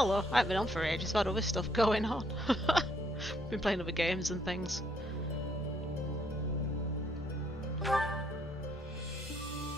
hello. I haven't been on for ages. I've had other stuff going on. Been playing other games and things.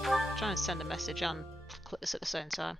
Trying to send a message and click this at the same time.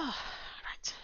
Oh, right.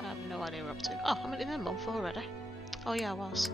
I have no idea what we're up to. Oh, I'm in the month already. Oh yeah, I was.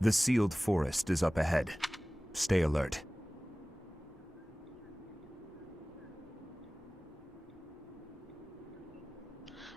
The sealed forest is up ahead. Stay alert.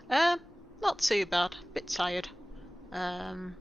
Not too bad. Bit tired. Been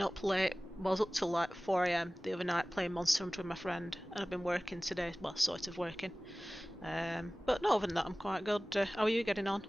up late. Well, I was up till like 4 AM the other night playing Monster Hunter with my friend, and I've been working today. Well, sort of working. But no, other than that, I'm quite good. How are you getting on?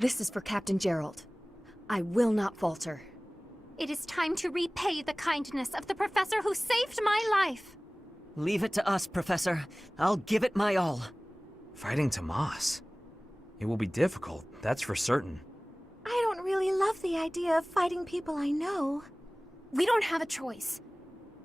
This is for Captain Gerald. I will not falter. It is time to repay the kindness of the professor who saved my life. Leave it to us, Professor. I'll give it my all. Fighting Tomas. It will be difficult, that's for certain. I don't really love the idea of fighting people I know. We don't have a choice.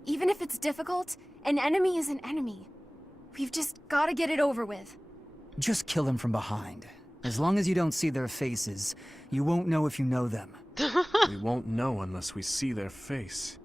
Even if it's difficult, an enemy is an enemy. We've just gotta get it over with. Just kill them from behind. As long as you don't see their faces, you won't know if you know them. We won't know unless we see their face.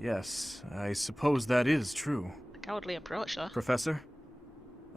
Yes, I suppose that is true. A cowardly approach, though. Professor,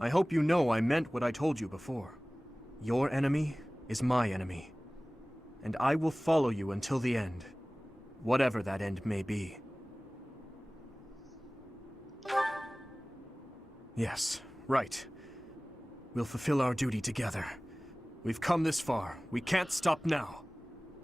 I hope you know I meant what I told you before. Your enemy is my enemy. And I will follow you until the end. Whatever that end may be. Yes, right. We'll fulfill our duty together. We've come this far. We can't stop now.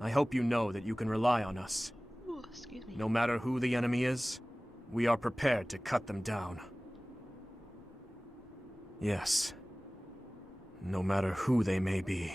I hope you know that you can rely on us. Ooh, excuse me. No matter who the enemy is, we are prepared to cut them down. Yes. No matter who they may be.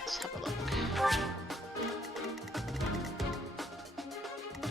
Let's have a look.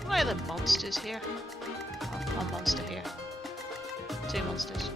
Why are there monsters here? Oh, one monster here. Two monsters.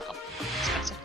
Oh, that's better.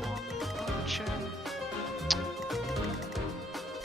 One archer.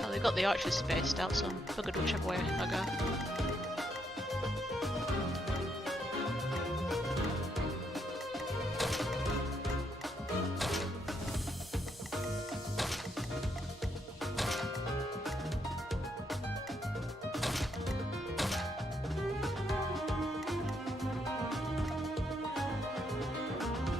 Oh, they've got the archers spaced out, so I'm figured whichever way I go.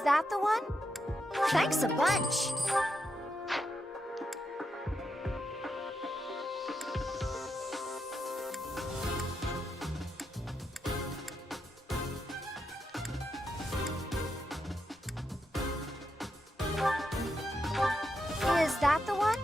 Is that the one? Thanks a bunch. Is that the one?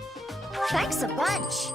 Thanks a bunch.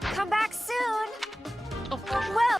Come back soon. Oh, gosh. Well,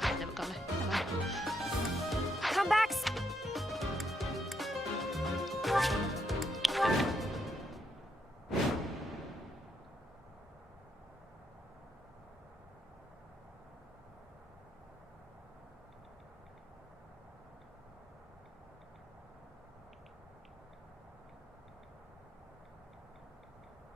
Ah, never got me. Come on. come back.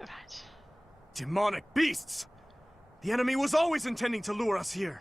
Alright. Demonic beasts! The enemy was always intending to lure us here.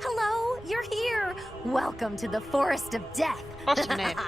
Hello, you're here. Welcome to the Forest of Death. What's your name?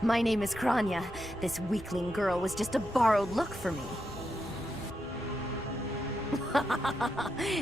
My name is Kranya. This weakling girl was just a borrowed look for me.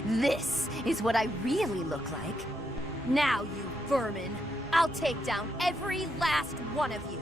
This is what I really look like. Now, you vermin, I'll take down every last one of you.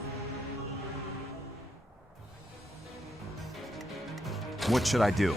What should I do?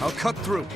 I'll cut through.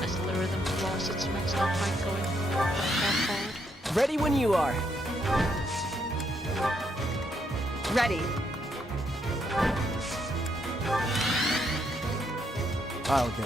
Nice little rhythm flows, it makes no point going forward. Ready when you are. Ready. I'll go.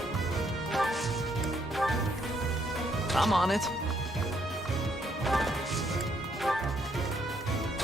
I'm on it.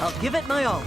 I'll give it my all.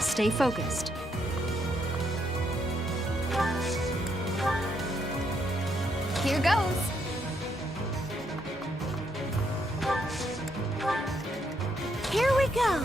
Stay focused. Here goes. Here we go.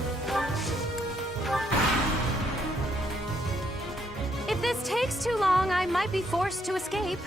If this takes too long, I might be forced to escape.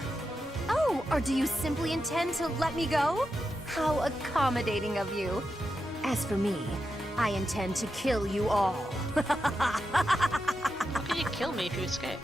Oh, or do you simply intend to let me go? How accommodating of you. As for me, I intend to kill you all. How can you kill me if you escape?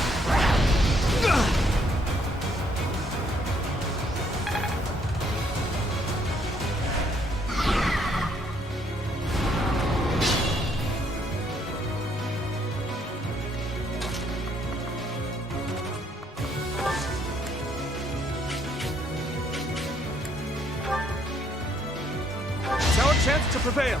It's our chance to prevail.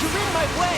You're in my way!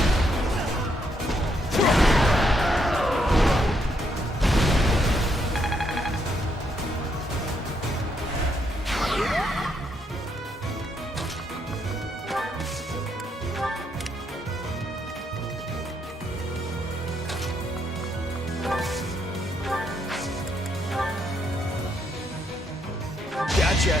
Gotcha!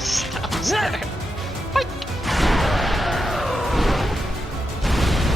Stabs her.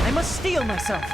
I must steel myself.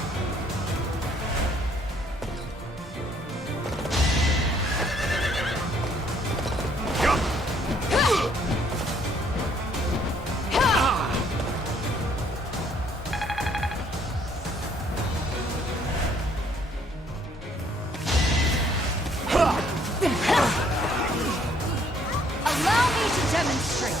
Allow me to demonstrate.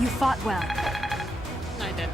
You fought well. I did.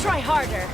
Try harder.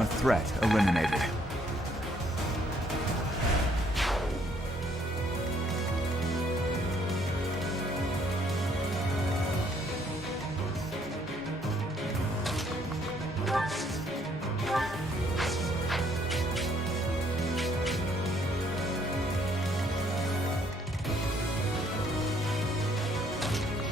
A threat eliminated.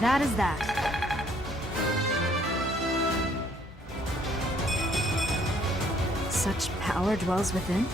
That is that. Such power dwells within?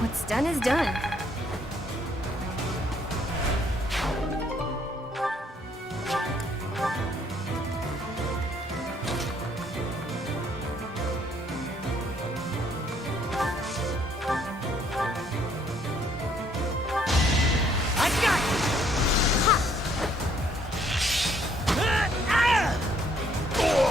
What's done is done.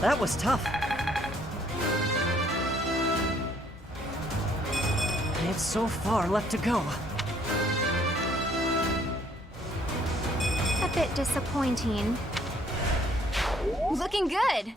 That was tough. I have so far left to go. A bit disappointing. Looking good.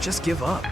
Just give up.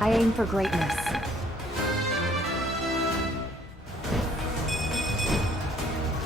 I aim for greatness.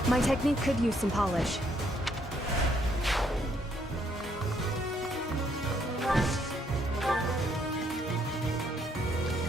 My technique could use some polish.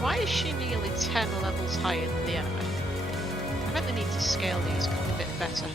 Why is she nearly 10 levels higher than the enemy? I bet they need to scale these a bit better.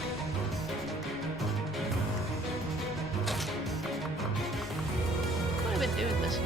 What have I been doing this?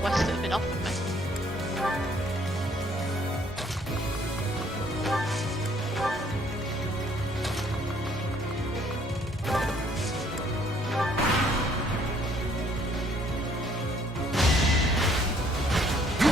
Quests that have been offered me.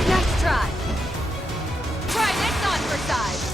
Nice try. Try this on for size.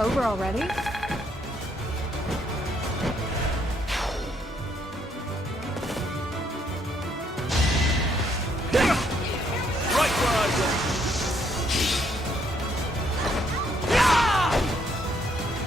Over already?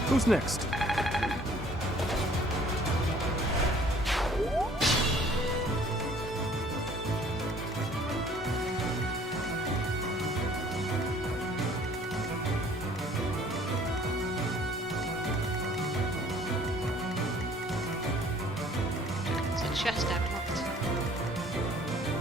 Who's next? There's a chest down left.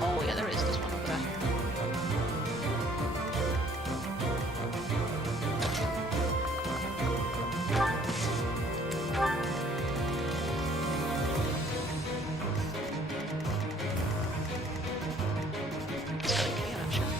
Oh yeah, there is. There's one over there. It's got a key in it, sure.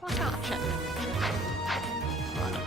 Why can't I check them? Why not?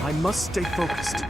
I must stay focused.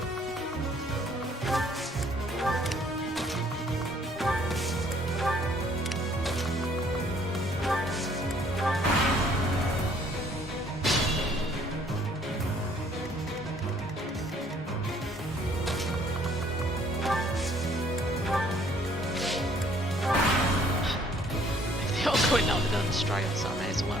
If they're all going now, they're going to destroy us, so I may as well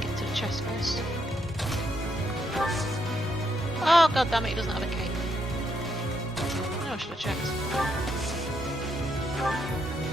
get to the chest first. Oh god damn it, he doesn't have a key. No, I should have checked.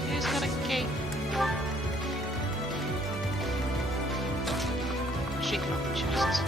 Who's got a key? She can open chests.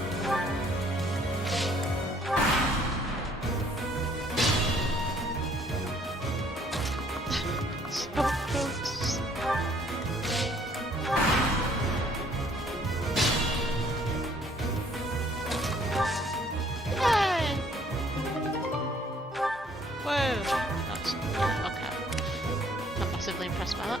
impressed by that.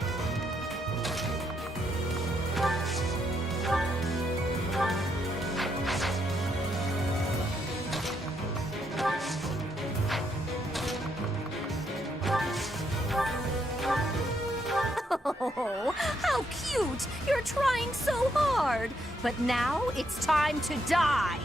Oh, how cute! You're trying so hard. But now it's time to die.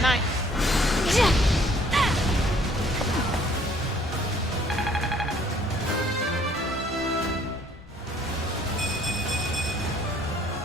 Night.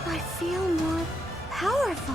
I feel more powerful.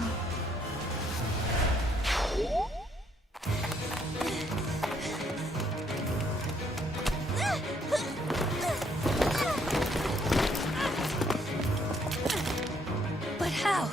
But how?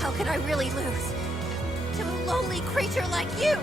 How could I really lose to a lowly creature like you?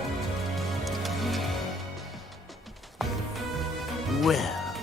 Well,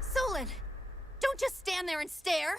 Solon, don't just stand there and stare.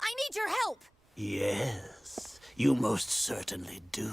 I need your help. yes, you most certainly do.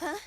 Oh,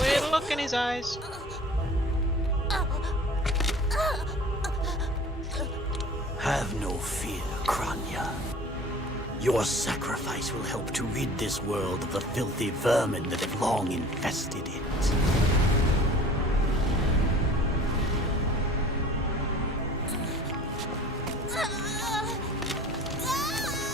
weird look in his eyes. Have no fear, Kranya. Your sacrifice will help to rid this world of the filthy vermin that have long infested it.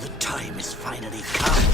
The time has finally come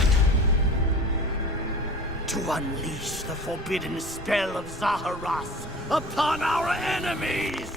to unleash the forbidden spell of Zaharas upon our enemies!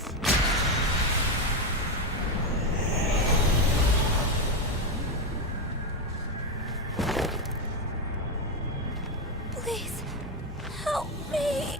Please, help me.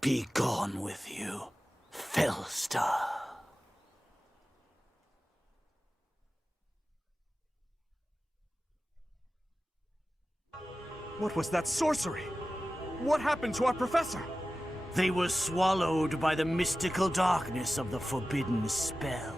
Be gone with you, Fellstar. What was that sorcery? What happened to our professor? They were swallowed by the mystical darkness of the forbidden spell.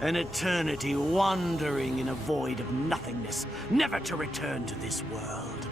An eternity wandering in a void of nothingness, never to return to this world.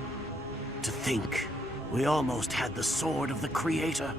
To think, we almost had the sword of the Creator.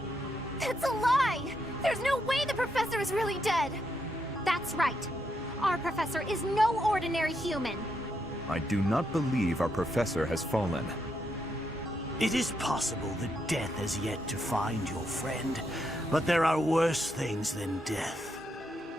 That's a lie! There's no way the professor is really dead! That's right. Our professor is no ordinary human. I do not believe our professor has fallen. It is possible that death has yet to find your friend, but there are worse things than death.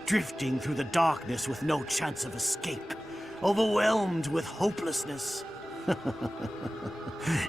Drifting through the darkness with no chance of escape, overwhelmed with hopelessness.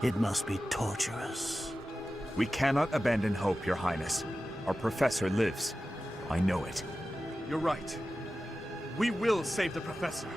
It must be torturous. We cannot abandon hope, Your Highness. Our professor lives. I know it. You're right. We will save the professor.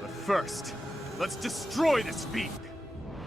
But first, let's destroy this fiend.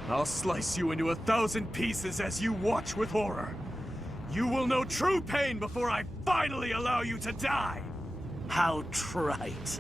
I'll slice you into 1,000 pieces as you watch with horror. You will know true pain before I finally allow you to die. How trite.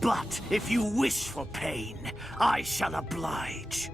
But if you wish for pain, I shall oblige.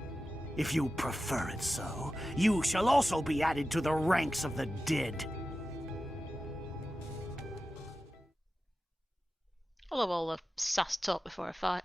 If you prefer it so, you shall also be added to the ranks of the dead. I love all the sass talk before a fight.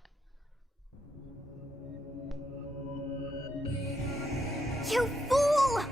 You fool!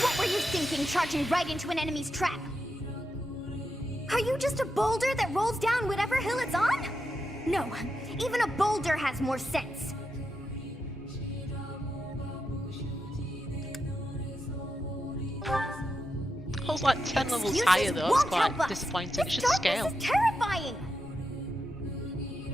What were you thinking, charging right into an enemy's trap? Are you just a boulder that rolls down whatever hill it's on? No, even a boulder has more sense. I was like 10 levels Excuses higher though, it's won't quite help us. disappointing. It's This just darkness scale. is terrifying.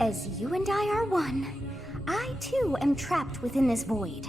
As you and I are one, I too am trapped within this void.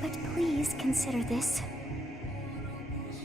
But please consider this.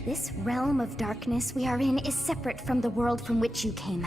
This realm of darkness we are in is separate from the world from which you came.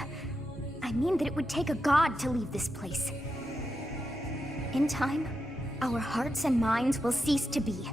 I mean that it would take a god to leave this place. In time, our hearts and minds will cease to be.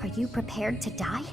Are you prepared to die?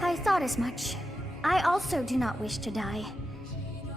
I thought as much. I also do not wish to die.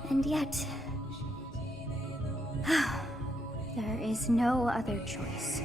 And yet... there is no other choice.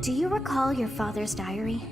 Do you recall your father's diary?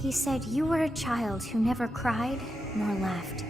He said you were a child who never cried nor laughed.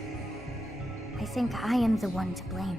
I think I am the one to blame.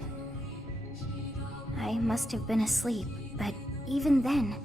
I must have been asleep, but even then,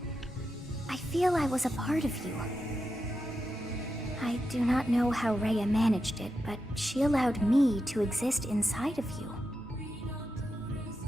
I feel I was a part of you. I do not know how Rhea managed it, but she allowed me to exist inside of you.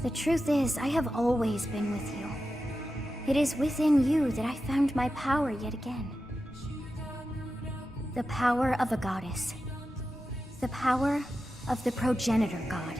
The truth is, I have always been with you. It is within you that I found my power yet again. The power of a goddess. The power of the progenitor god.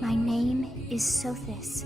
My name is Sothis.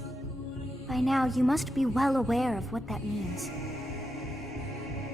By now, you must be well aware of what that means.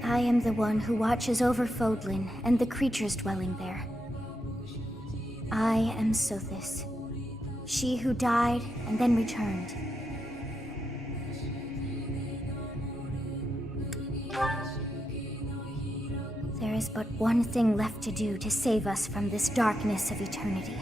I am the one who watches over Fodlan and the creatures dwelling there. I am Sothis, she who died and then returned. There is but one thing left to do to save us from this darkness of eternity.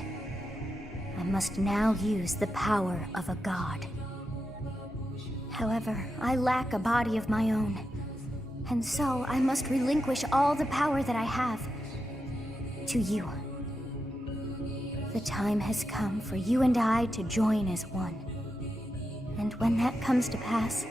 I must now use the power of a god. However, I lack a body of my own, and so I must relinquish all the power that I have to you. The time has come for you and I to join as one. And when that comes to pass,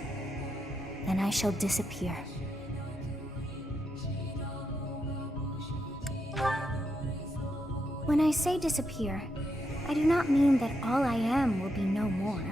then I shall disappear. When I say disappear, I do not mean that all I am will be no more.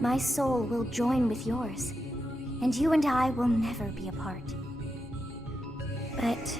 My soul will join with yours, and you and I will never be apart. But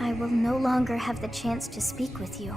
I will no longer have the chance to speak with you.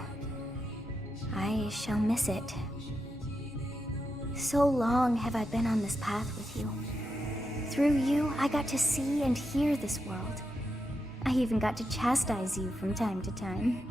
I shall miss it. So long have I been on this path with you. Through you, I got to see and hear this world. I even got to chastise you from time to time.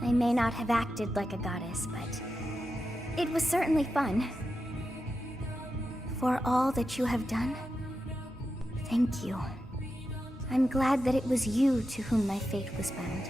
I may not have acted like a goddess, but it was certainly fun. For all that you have done, thank you. I'm glad that it was you to whom my fate was bound.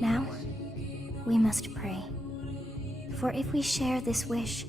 Now, we must pray. For if we share this wish,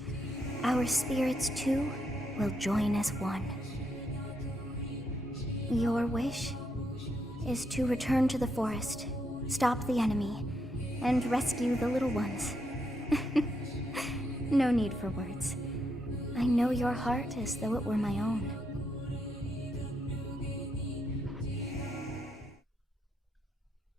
our spirits too will join as one. Your wish is to return to the forest, stop the enemy, and rescue the little ones. No need for words. I know your heart as though it were my own.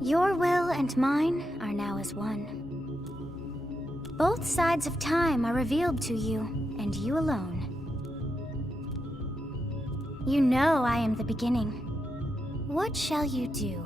Your will and mine are now as one. Both sides of time are revealed to you, and you alone. You know I am the beginning. What shall you do?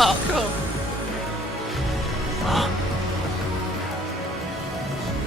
Oh, cool.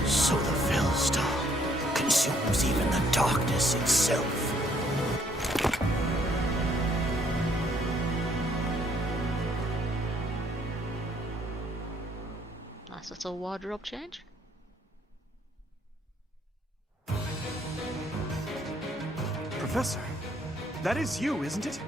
So the Fellstar consumes even the darkness itself. Nice little wardrobe change. Professor, that is you, isn't it?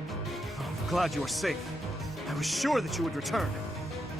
Oh, I'm glad you are safe. I was sure that you would return.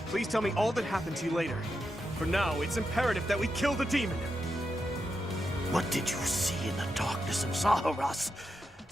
Please tell me all that happened to you later. For now, it's imperative that we kill the demon. What did you see in the darkness of Zaharas?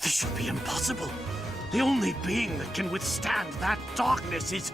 This should be impossible. The only being that can withstand that darkness is...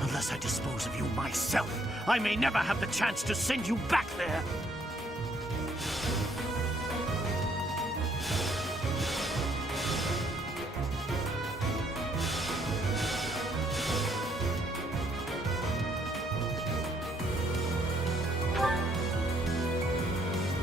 Unless I dispose of you myself, I may never have the chance to send you back there.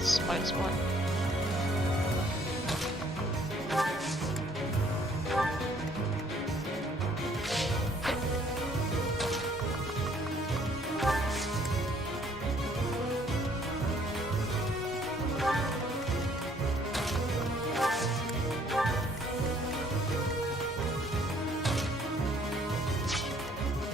Spider Squad.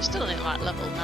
We're still only like level 19.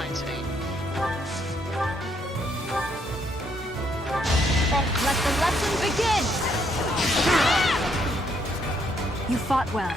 Let the lesson begin! You fought well.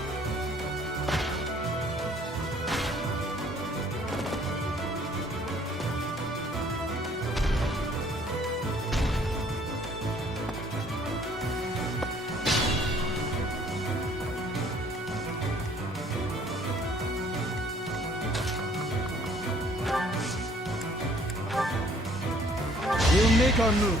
We'll make our move.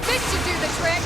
This should do the trick!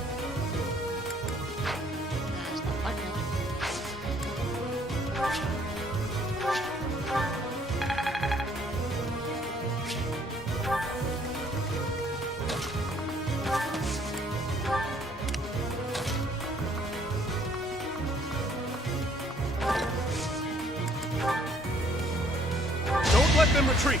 Don't let them retreat!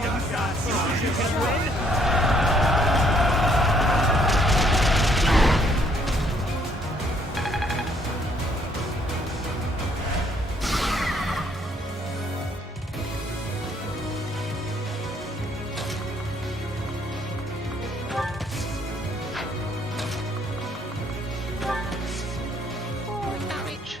Oh, we can't reach.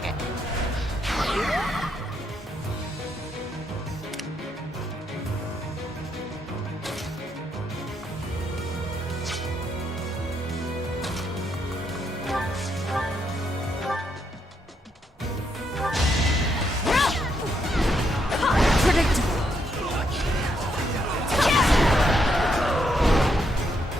Crikey.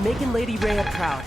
Making Lady Rhea proud.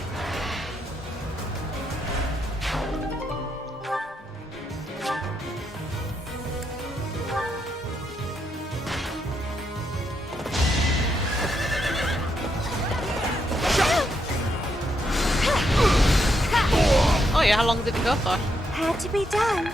Oh yeah, how long did it go for? Had to be done.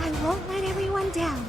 I won't let everyone down.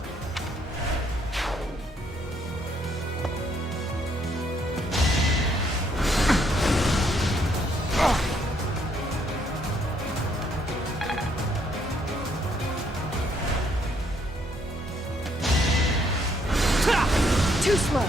Too slow.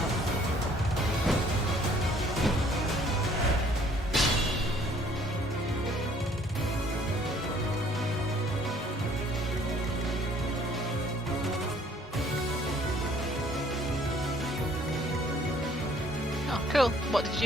Oh, cool. What did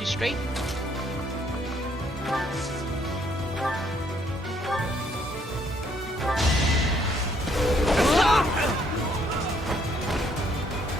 you stream?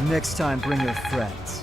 Next time, bring your friends.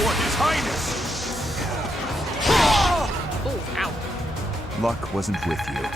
For His Highness! Oh, ow. Luck wasn't with you.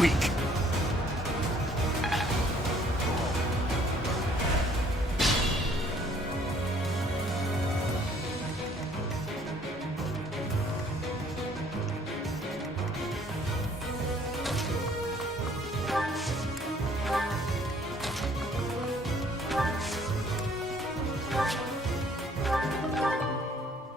Weak.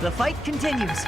The fight continues.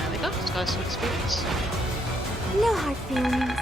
There we go. Let's go some experience. No hard feelings.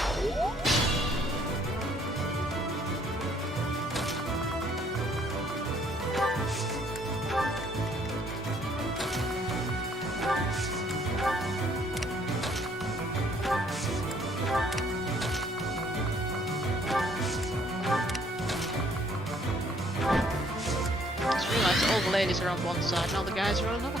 Just realised that all the ladies are on one side and all the guys are on another.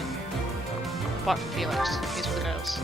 Apart from Felix, he's for the girls.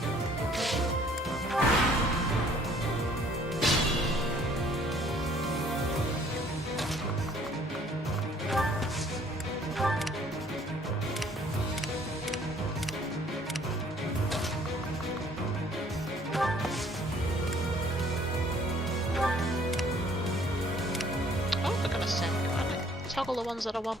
Oh, they're gonna send me. Let me toggle the ones that I want.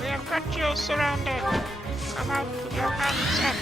We have got you surrounded. Come out with your hands up.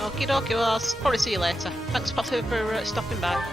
Okie dokie, well I'll probably see you later. Thanks for stopping by.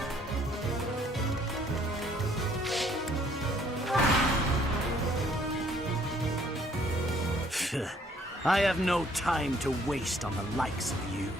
I have no time to waste on the likes of you.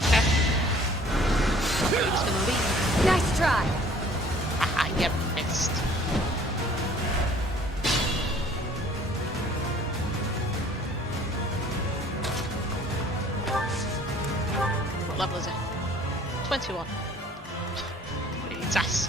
Just gonna leave. Nice try. Haha, you missed. What level is it? 21. It's ass.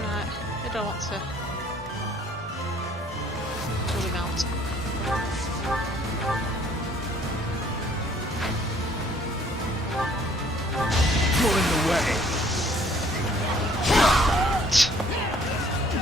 Right, I don't want to pull him out. You're in the way.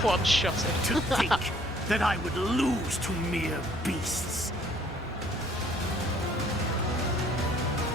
One shot it. To think that I would lose to mere beasts.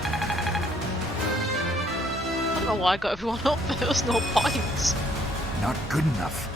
I don't know why I got everyone up, there was no points. Not good enough.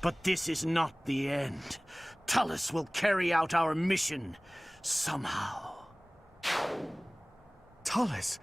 But this is not the end. Tullus will carry out our mission somehow. Tullus?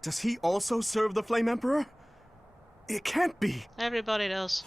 Does he also serve the Flame Emperor? It can't be! Everybody does.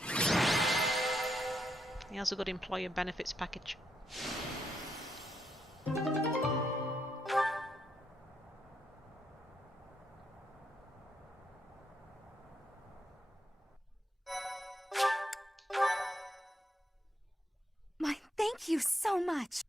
He has a good employer benefits package. My thank you so much.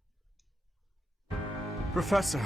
Professor,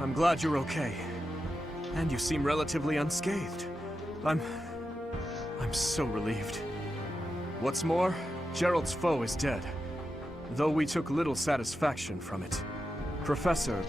I'm glad you're okay. And you seem relatively unscathed. I'm so relieved. What's more, Gerald's foe is dead, though we took little satisfaction from it. Professor,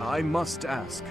I must ask,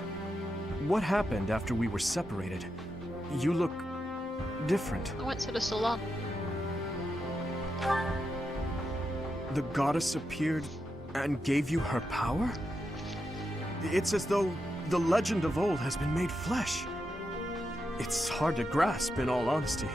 what happened after we were separated? You look different. I went to the salon. The goddess appeared and gave you her power? It's as though the legend of old has been made flesh. It's hard to grasp, in all honesty.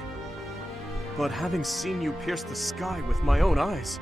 But having seen you pierce the sky with my own eyes,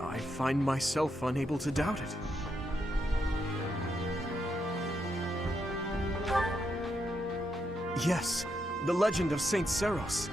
I find myself unable to doubt it. Yes, the legend of Saint Seros.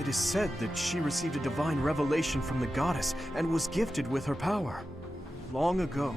It is said that she received a divine revelation from the goddess and was gifted with her power. Long ago,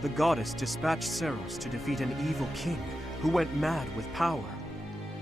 the goddess dispatched Seros to defeat an evil king who went mad with power.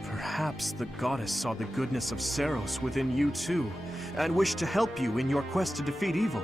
Perhaps the goddess saw the goodness of Seros within you too, and wished to help you in your quest to defeat evil.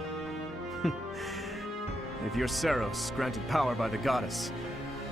If you're Seros, granted power by the goddess,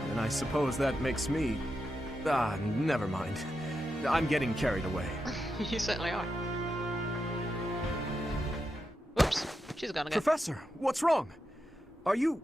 then I suppose that makes me... never mind. I'm getting carried away. You certainly are. Oops, she's gone again. Professor, what's wrong? Are you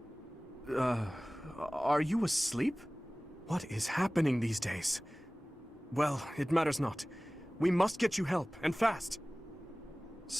asleep? What is happening these days? Well, it matters not. We must get you help, and fast.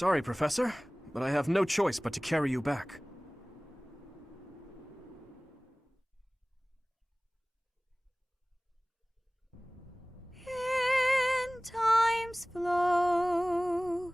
Sorry, Professor, but I have no choice but to carry you back. In time's flow,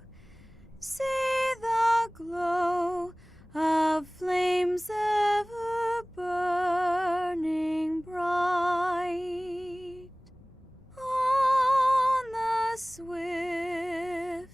see the glow of flames ever burning bright on the swift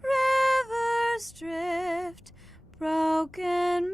rivers drift, broken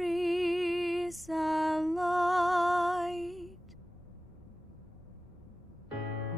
memories alight.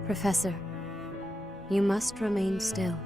Professor, you must remain still.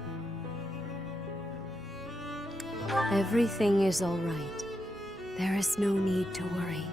Everything is all right. There is no need to worry.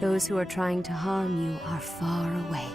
Those who are trying to harm you are far away.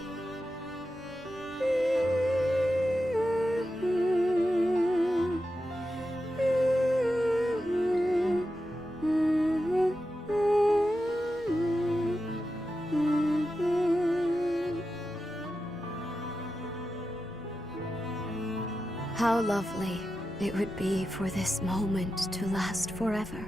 How lovely it would be for this moment to last forever.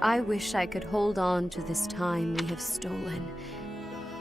I wish I could hold on to this time we have stolen,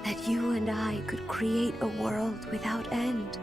that you and I could create a world without end.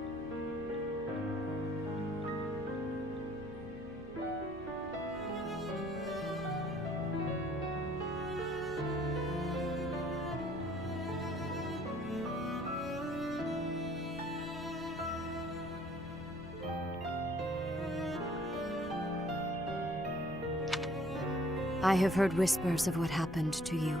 I have heard whispers of what happened to you.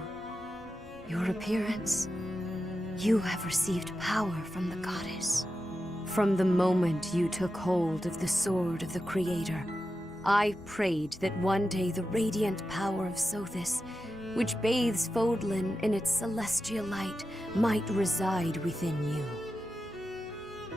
Your appearance. You have received power from the goddess. From the moment you took hold of the sword of the Creator, I prayed that one day the radiant power of Sothis, which bathes Fodlan in its celestial light, might reside within you.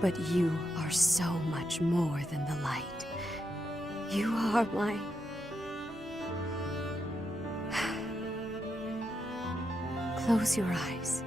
But you are so much more than the light. You are my... Close your eyes,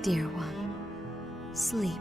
dear one. Sleep.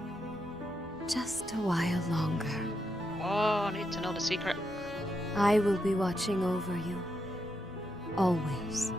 Just a while longer. Oh, I need to know the secret. I will be watching over you. Always.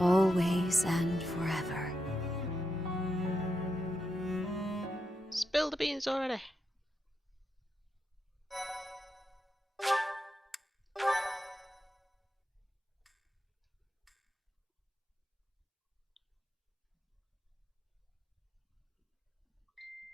Always and forever. Spill the beans already.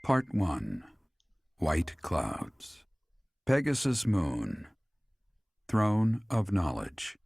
Part 1. White Clouds. Pegasus Moon. Throne of Knowledge.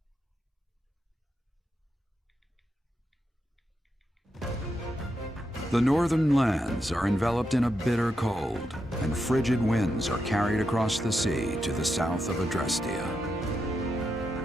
The northern lands are enveloped in a bitter cold, and frigid winds are carried across the sea to the south of Adrestia.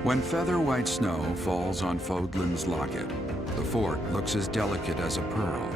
When feather white snow falls on Fodlan's locket, the fort looks as delicate as a pearl.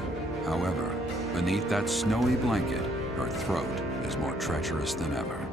However, beneath that snowy blanket, her throat is more treacherous than ever.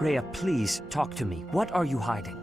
Rhea, please, talk to me. What are you hiding?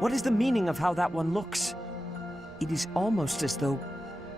What is the meaning of how that one looks? It is almost as though...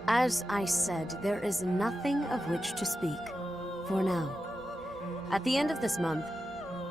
As I said, there is nothing of which to speak. For now. At the end of this month...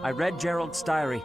I read Gerald's diary.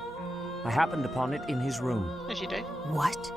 I happened upon it in his room. As you do. What?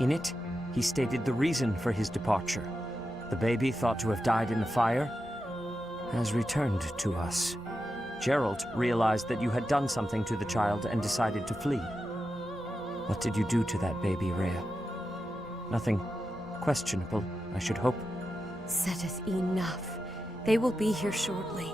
In it, he stated the reason for his departure. The baby, thought to have died in the fire, has returned to us. Geralt realized that you had done something to the child and decided to flee. What did you do to that baby, Rhea? Nothing questionable, I should hope. Setteth enough. They will be here shortly.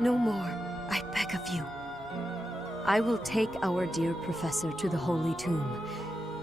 No more, I beg of you. I will take our dear professor to the Holy Tomb.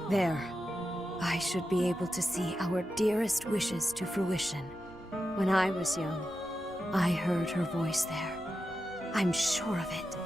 There, I should be able to see our dearest wishes to fruition. When I was young, I heard her voice there. I'm sure of it.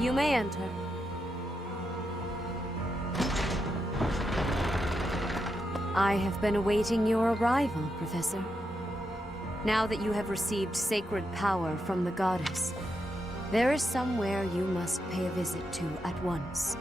You may enter. I have been awaiting your arrival, Professor. Now that you have received sacred power from the goddess, there is somewhere you must pay a visit to at once.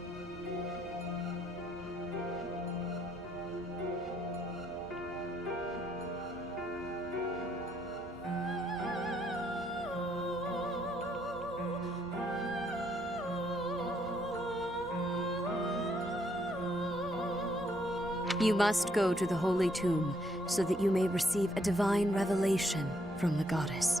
You must go to the Holy Tomb so that you may receive a divine revelation from the goddess.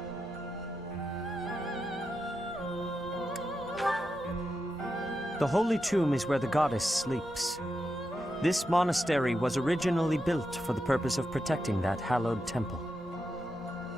The Holy Tomb is where the goddess sleeps. This monastery was originally built for the purpose of protecting that hallowed temple.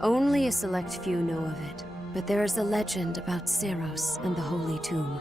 Only a select few know of it, but there is a legend about Seiros and the Holy Tomb.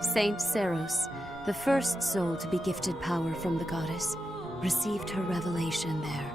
Saint Seiros, the first soul to be gifted power from the goddess, received her revelation there.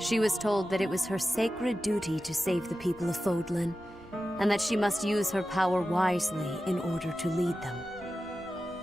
She was told that it was her sacred duty to save the people of Fodlan, and that she must use her power wisely in order to lead them.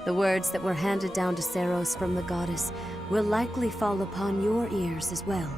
The words that were handed down to Seiros from the goddess will likely fall upon your ears as well.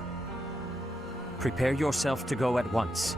Prepare yourself to go at once.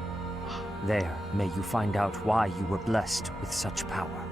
There may you find out why you were blessed with such power.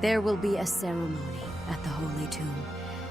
There will be a ceremony at the Holy Tomb.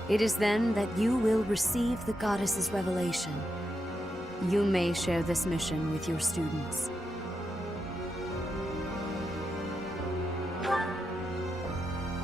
It is then that you will receive the goddess's revelation. You may share this mission with your students.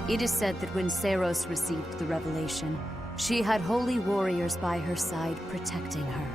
It is said that when Seiros received the revelation, she had holy warriors by her side protecting her.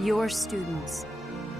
Your students,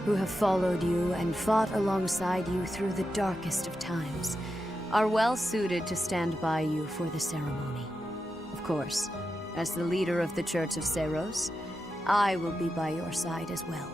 who have followed you and fought alongside you through the darkest of times, are well suited to stand by you for the ceremony. Of course, as the leader of the Church of Seiros, I will be by your side as well.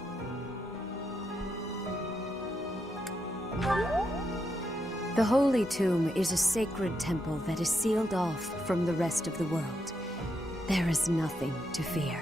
The Holy Tomb is a sacred temple that is sealed off from the rest of the world. There is nothing to fear.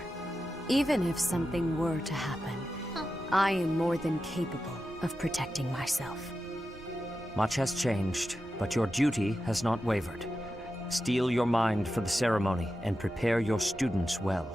Even if something were to happen, I am more than capable of protecting myself. Much has changed, but your duty has not wavered. Steel your mind for the ceremony and prepare your students well.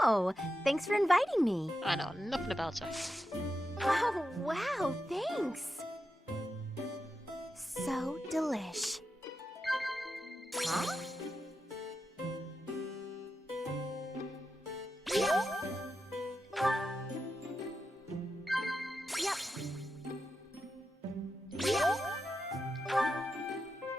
Wow, thanks for inviting me. I know nothing about her. Oh, wow, thanks. So delish. Huh?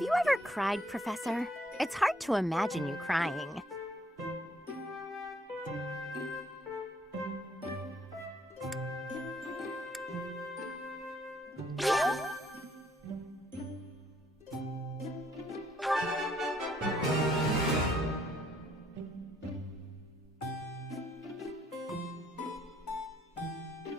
Have you ever cried, Professor? It's hard to imagine you crying.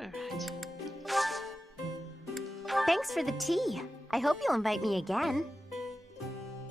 Alright. Thanks for the tea. I hope you'll invite me again.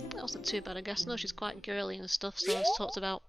That wasn't too bad, I guess. No, she's quite girly and stuff, so it's talked about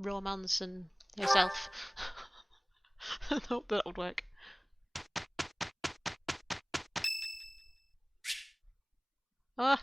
romance and herself. I hope that would work. Ah!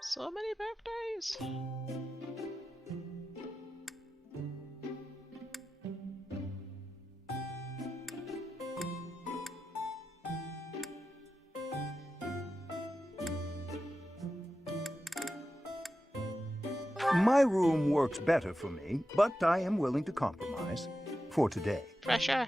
So many birthdays! My room works better for me, but I am willing to compromise. For today. Pressure!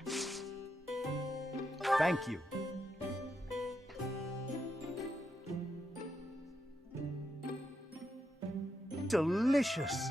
Thank you. Delicious.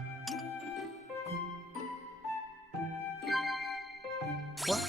What?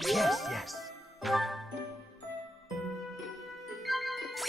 Yes, yes.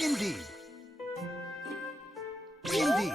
Indeed. Indeed.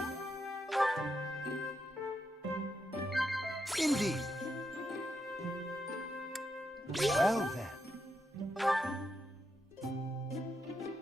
Indeed. Well then.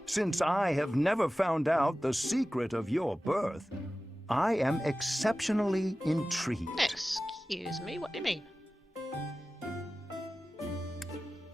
Since I have never found out the secret of your birth, I am exceptionally intrigued. Excuse me, what do you mean?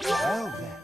Well then.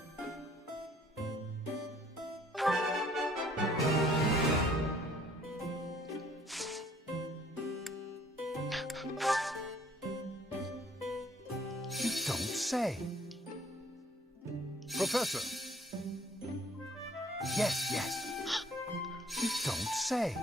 You don't say. Professor. Yes, yes. You don't say.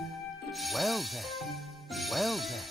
Well then. Well then.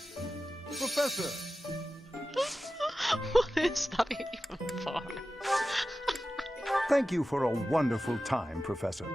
Professor! What is that even for? Thank you for a wonderful time, Professor.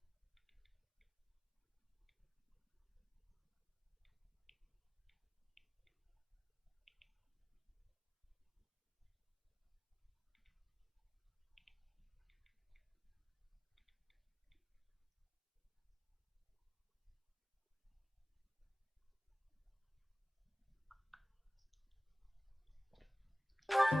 There's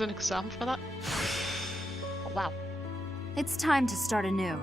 an exam for that? Oh, wow. It's time to start anew.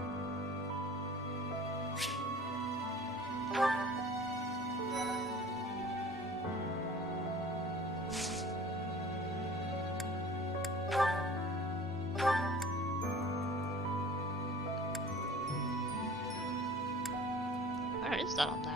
Where is that on there?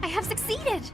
I have succeeded!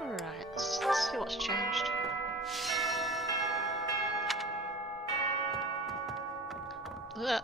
Alright, let's see what's changed. Ugh.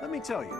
Let me tell you.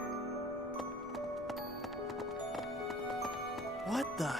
What the?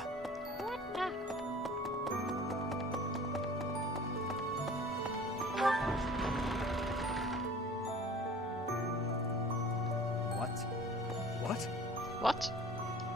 What?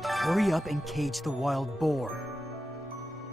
Hurry up and cage the wild boar.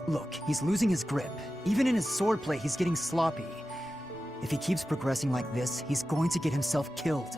Look, he's losing his grip. Even in his swordplay, he's getting sloppy. If he keeps progressing like this, he's going to get himself killed.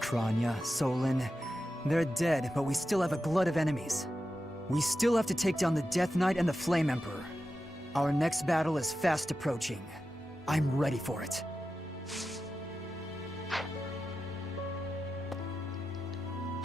Kranya, Solin, they're dead, but we still have a glut of enemies. We still have to take down the Death Knight and the Flame Emperor. Our next battle is fast approaching. I'm ready for it.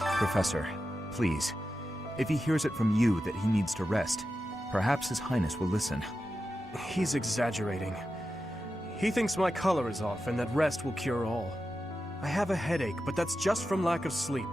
Professor, please. If he hears it from you that he needs to rest, perhaps His Highness will listen. He's exaggerating. He thinks my color is off and that rest will cure all. I have a headache, but that's just from lack of sleep.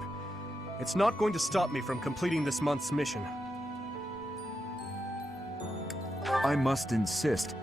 It's not going to stop me from completing this month's mission. I must insist.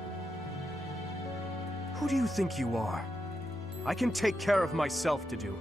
Who do you think you are? I can take care of myself to do.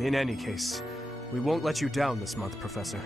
In any case, we won't let you down this month, Professor.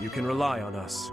You can rely on us.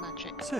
Magic. So,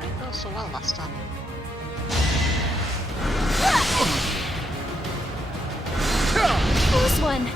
Didn't go so well last time. Close one. I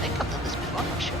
think I've done this before, I'm not sure.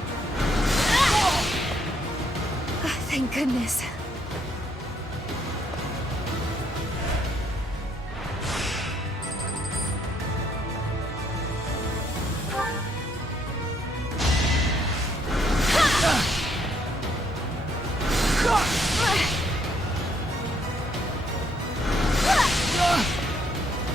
Ah, thank goodness.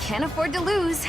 Can't afford to lose.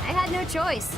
I had no choice.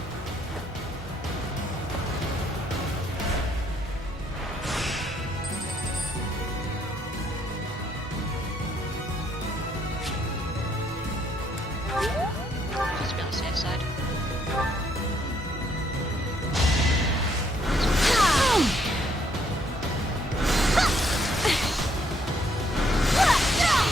Just be on the safe side.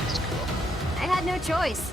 That's cool. I had no choice.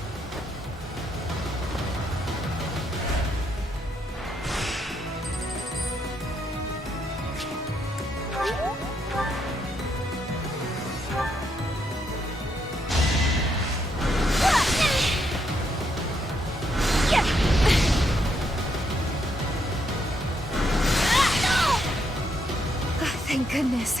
Thank goodness.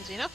Easy enough.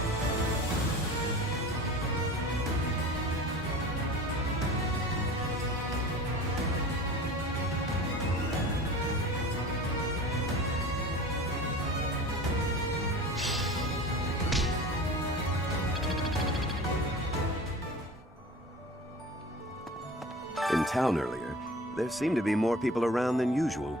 In town earlier, there seemed to be more people around than usual.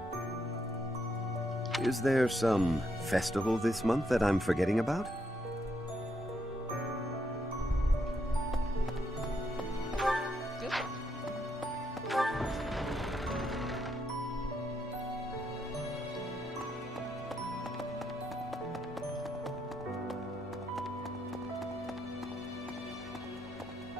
Is there some festival this month that I'm forgetting about? Good.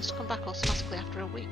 supposed to come back automatically after a week?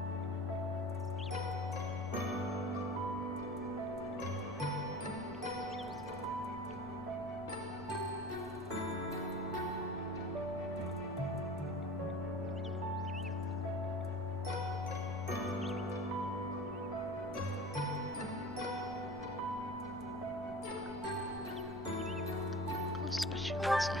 Specialty.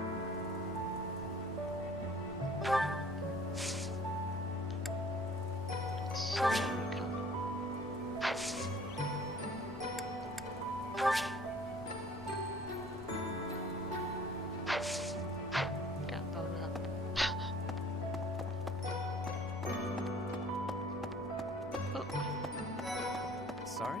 Sorry?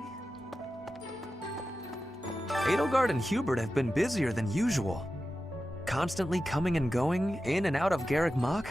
Edelgard and Hubert have been busier than usual. Constantly coming and going, in and out of Garreg Mach.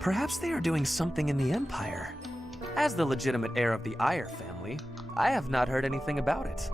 Perhaps they are doing something in the Empire. As the legitimate heir of the Eyre family, I have not heard anything about it.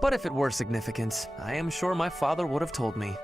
But if it were significant, I am sure my father would have told me.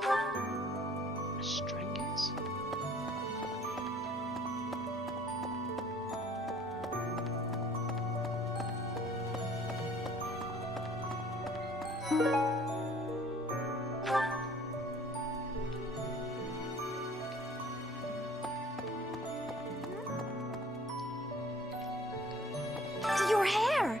Your hair!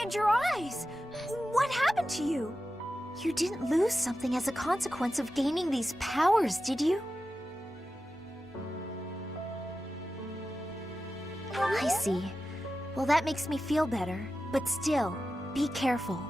And your eyes! What happened to you? You didn't lose something as a consequence of gaining these powers, did you? I see. Well, that makes me feel better. But still, be careful.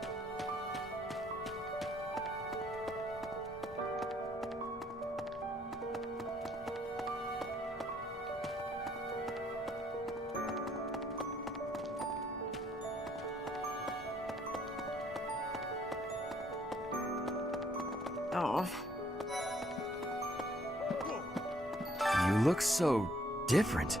look so different.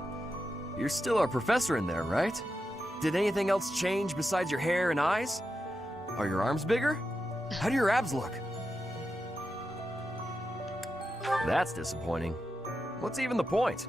You're still our professor in there, right? Did anything else change besides your hair and eyes? Are your arms bigger? How do your abs look? That's disappointing. What's even the point?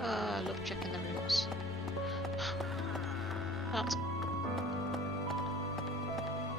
I love checking the rooms. That's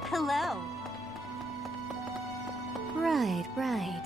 Hello. Right, right.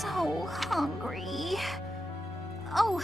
So hungry. Oh,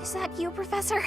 is that you, Professor?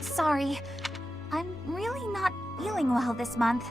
Sorry. I'm really not feeling well this month.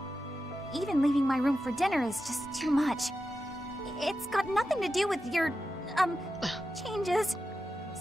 Even leaving my room for dinner is just too much. It's got nothing to do with your, changes.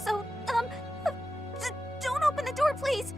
So, don't open the door, please!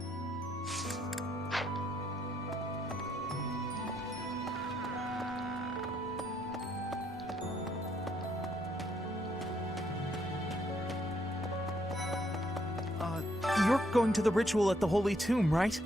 You're going to the ritual at the Holy Tomb, right?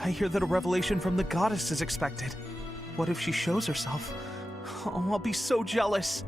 I hear that a revelation from the goddess is expected. What if she shows herself? Oh, I'll be so jealous.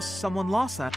Someone lost that.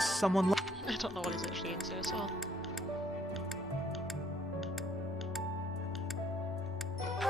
Someone I don't know what he's actually into as well.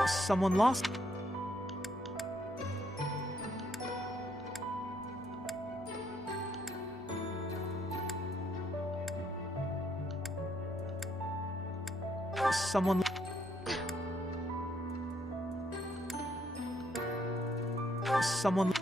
Someone lost. Someone. Someone.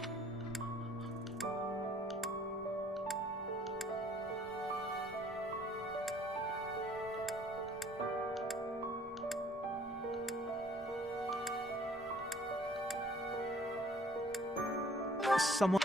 Someone.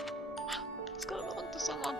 It's gotta belong to someone.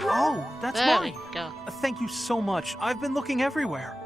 Oh, that's there mine. we go. Thank you so much. I've been looking everywhere.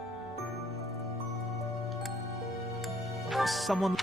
Someone...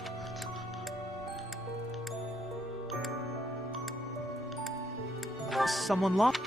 Someone locked...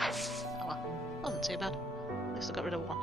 Oh well, wasn't too bad. At least I got rid of one.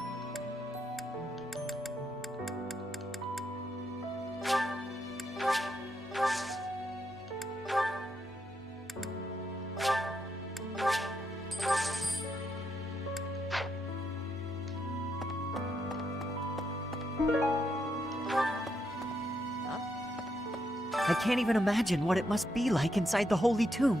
I can't even imagine what it must be like inside the Holy Tomb.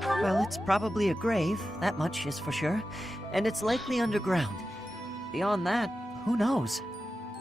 Well, it's probably a grave, that much is for sure, and it's likely underground. Beyond that, who knows?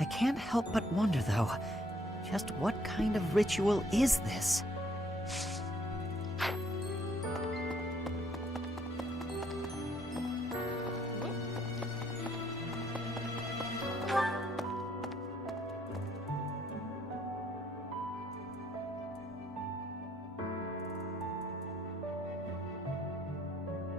I can't help but wonder, though, just what kind of ritual is this?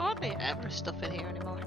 hardly ever stuff in here anymore.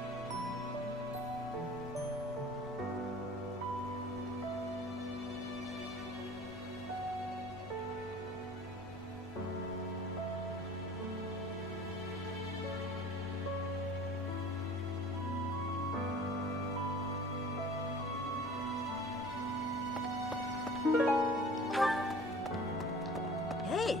Hey!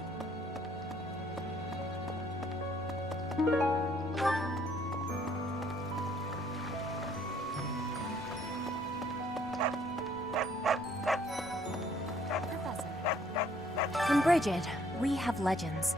In Bridget, we have legends.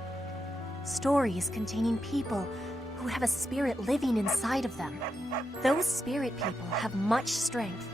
Stories containing people who have a spirit living inside of them. Those spirit people have much strength.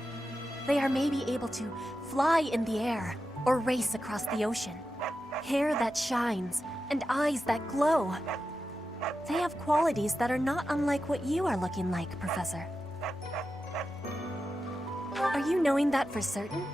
They are maybe able to fly in the air or race across the ocean. Hair that shines and eyes that glow. They have qualities that are not unlike what you are looking like, Professor. Are you knowing that for certain?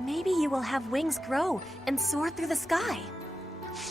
Maybe you will have wings grow and soar through the sky.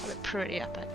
That'd be pretty epic.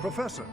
Professor.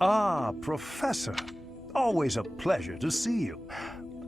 Ah, Professor. Always a pleasure to see you.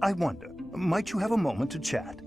I wonder, might you have a moment to chat?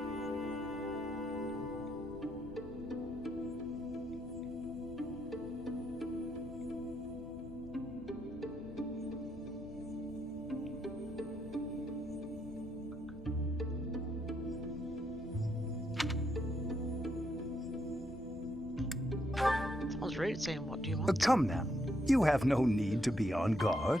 Someone's rude saying, what do you want? Come now. You have no need to be on guard.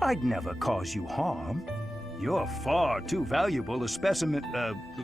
I'd never cause you harm. You're far too valuable a specimen,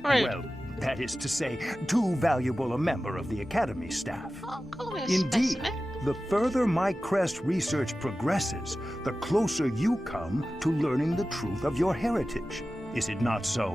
Right. well, that is to say, too valuable a member of the Academy staff. Oh, call me a Indeed, specimen. The further my crest research progresses, the closer you come to learning the truth of your heritage. Is it not so?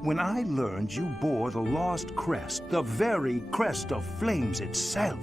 When I learned you bore the lost crest, the very crest of flames itself,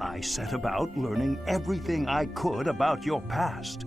I set about learning everything I could about your past.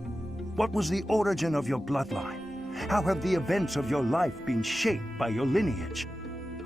What was the origin of your bloodline? How have the events of your life been shaped by your lineage?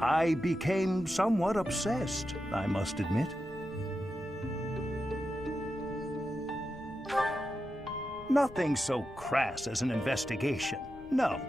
I became somewhat obsessed, I must admit. Nothing so crass as an investigation. No,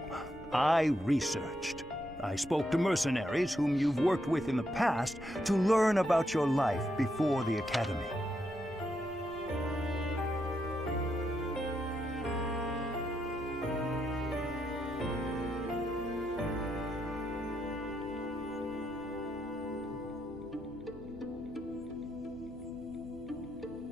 I researched. I spoke to mercenaries whom you've worked with in the past to learn about your life before the Academy.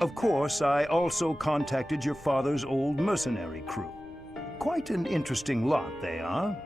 Of course, I also contacted your father's old mercenary crew. Quite an interesting lot they are.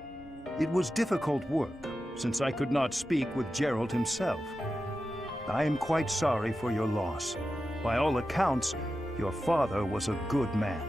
It was difficult work, since I could not speak with Gerald himself. I am quite sorry for your loss. By all accounts, your father was a good man.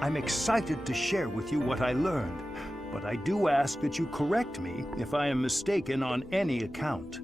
I'm excited to share with you what I learned, but I do ask that you correct me if I am mistaken on any account.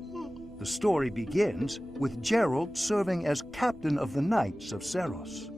The story begins with Gerald serving as captain of the Knights of Seros.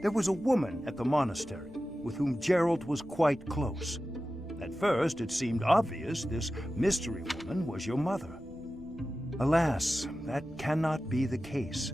There was a woman at the monastery with whom Gerald was quite close. At first, it seemed obvious this mystery woman was your mother. Alas, that cannot be the case.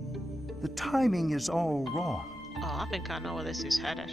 The timing is all wrong. Oh, I think I know where this is headed.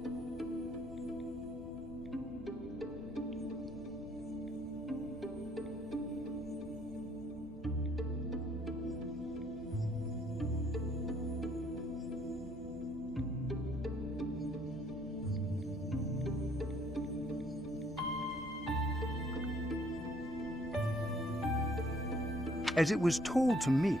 As it was told to me,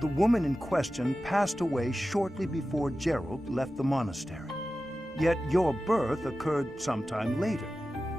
the woman in question passed away shortly before Gerald left the monastery. Yet your birth occurred sometime later,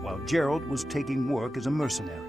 while Gerald was taking work as a mercenary.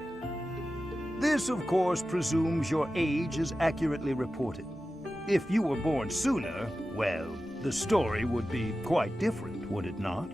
This, of course, presumes your age is accurately reported. If you were born sooner, well, the story would be quite different, would it not?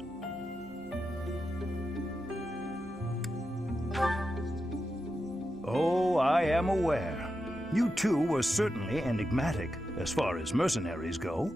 Oh, I am aware. You two were certainly enigmatic as far as mercenaries go.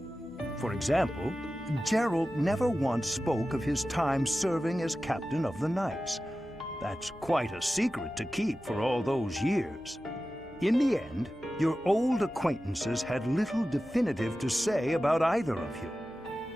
For example, Gerald never once spoke of his time serving as captain of the Knights. That's quite a secret to keep for all those years. In the end, your old acquaintances had little definitive to say about either of you.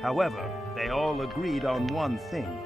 However, they all agreed on one thing.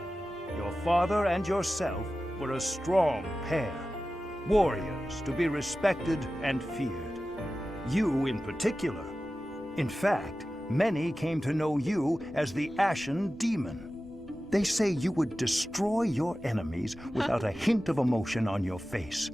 Your father and yourself were a strong pair, warriors to be respected and feared. You in particular. In fact, many came to know you as the Ashen Demon. They say you would destroy your enemies without a hint of emotion on your face.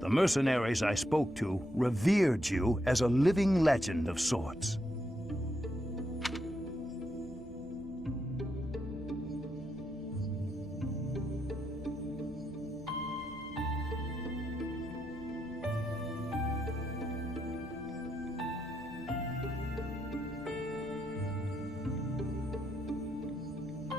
The mercenaries I spoke to revered you as a living legend of sorts.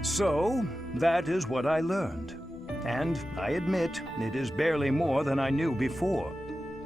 So, that is what I learned. And I admit, it is barely more than I knew before.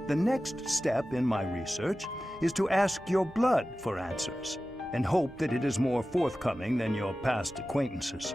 The next step in my research is to ask your blood for answers, and hope that it is more forthcoming than your past acquaintances.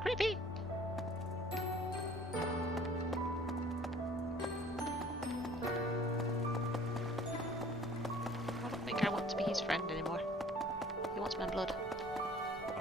Creepy. I don't think I want to be his friend anymore. He wants my blood.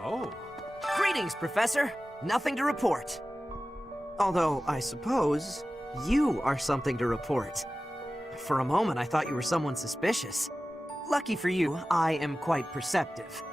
Oh. Greetings, Professor. Nothing to report. Although, I suppose, you are something to report. For a moment, I thought you were someone suspicious. Lucky for you, I am quite perceptive.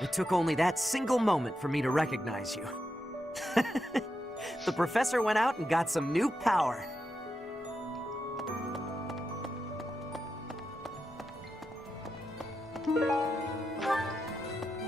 It took only that single moment for me to recognize you. The Professor went out and got some new power.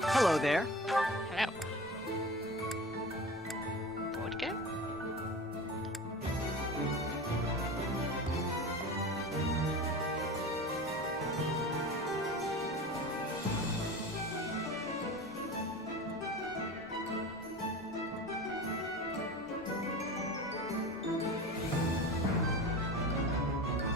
Hello there. Hello. Board game?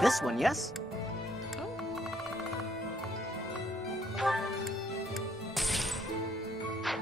This one, yes?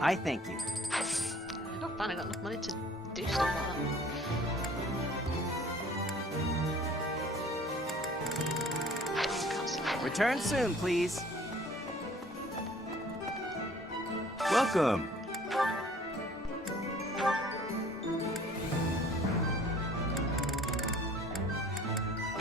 I thank you. I don't find I got enough money to do stuff like that. Return soon, please. Welcome.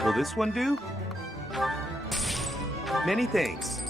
Will this one do? Many thanks.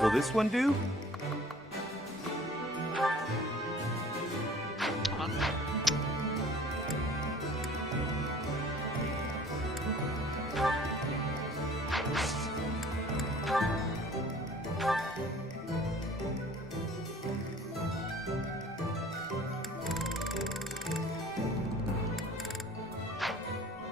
Will this one do?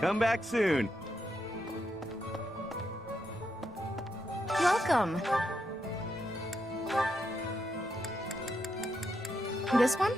Come back soon. Welcome. This one?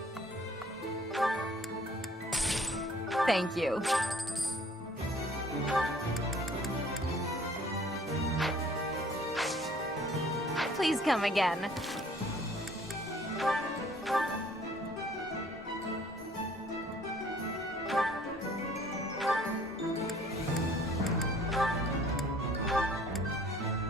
Thank you. Please come again.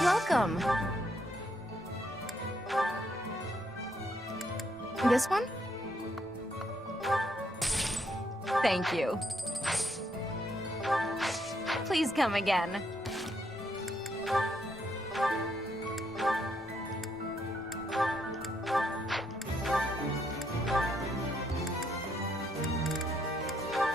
Welcome. This one? Thank you. Please come again.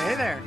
Hey there.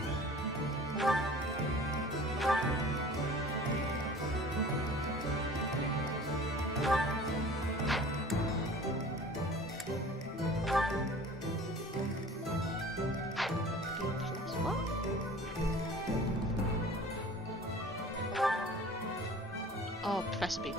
Oh, Professor B+.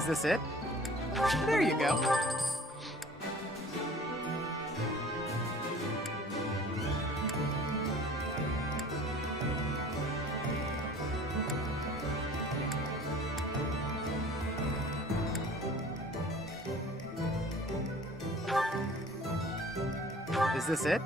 Is this it? There you go. Is this it?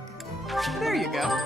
There you go.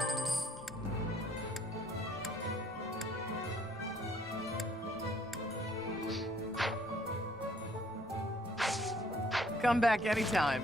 Come back anytime.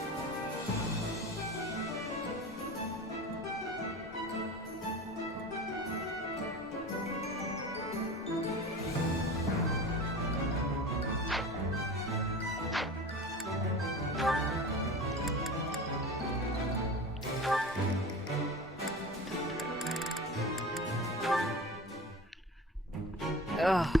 Ugh,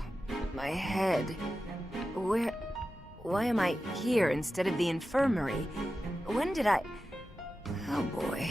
my head. Why am I here instead of the infirmary? When did I... Oh boy.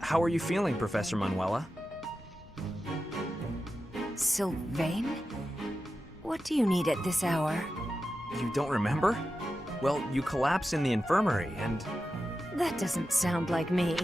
How are you feeling, Professor Manuela? Sylvain? What do you need at this hour? You don't remember? Well, you collapsed in the infirmary and... That doesn't sound like me.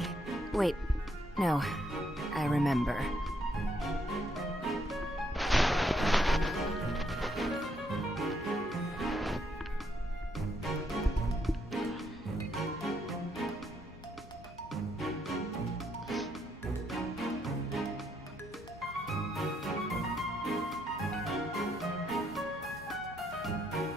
Wait, no, I remember.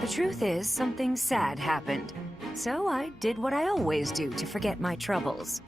The truth is, something sad happened. So I did what I always do to forget my troubles.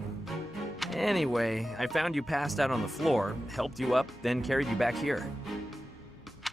Anyway, I found you passed out on the floor, helped you up, then carried you back here.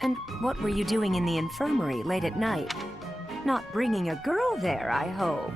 And what were you doing in the infirmary late at night? Not bringing a girl there, I hope.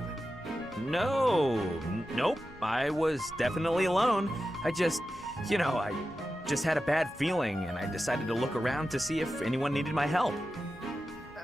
Nope. I was definitely alone. I just had a bad feeling, and I decided to look around to see if anyone needed my help.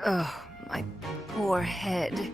Oh, my poor head.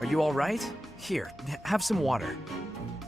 Are you all right? Here, have some water.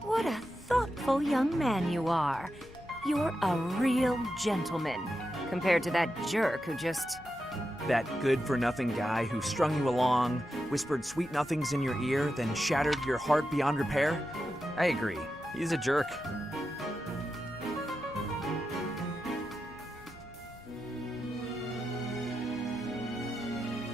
What a thoughtful young man you are. You're a real gentleman, compared to that jerk who just... That good-for-nothing guy who strung you along, whispered sweet nothings in your ear, then shattered your heart beyond repair? I agree. He's a jerk.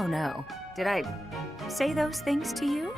Oh no. Did I say those things to you?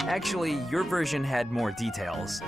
Actually, your version had more details.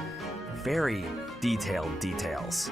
Very detailed details.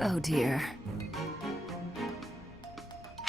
Oh dear.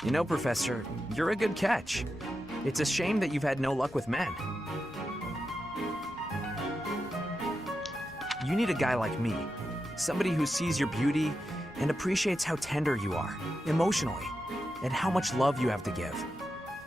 You know, Professor, you're a good catch. It's a shame that you've had no luck with men. You need a guy like me. Somebody who sees your beauty and appreciates how tender you are, emotionally, and how much love you have to give.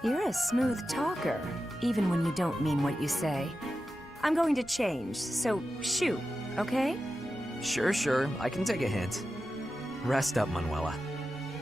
You're a smooth talker, even when you don't mean what you say. I'm going to change, so shoot, okay? Sure, I can take a hint. Rest up, Manuela.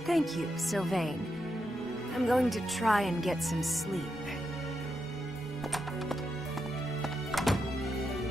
Thank you, Sylvain. I'm going to try and get some sleep.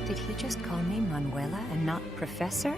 Did he just call me Manuela and not Professor?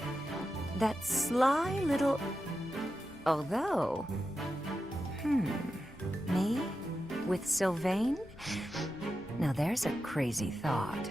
That sly little... Although... Me? With Sylvain? Now there's a crazy thought.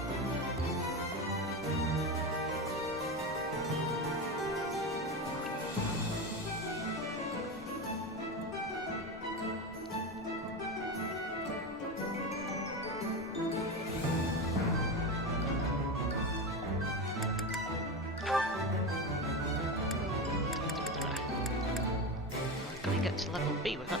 get to level B with it.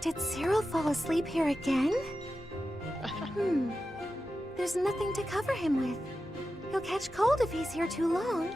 Did Cyril fall asleep here again? There's nothing to cover him with. He'll catch cold if he's here too long.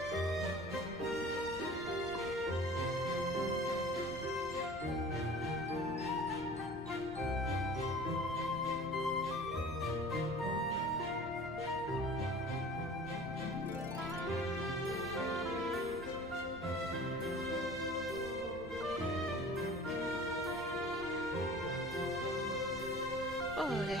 Oh dear.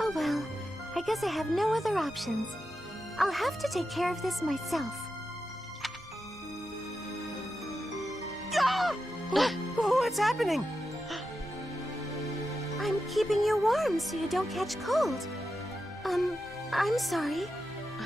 Oh well, I guess I have no other options. I'll have to take care of this myself. Ah! What's happening? I'm keeping you warm so you don't catch cold. I'm sorry.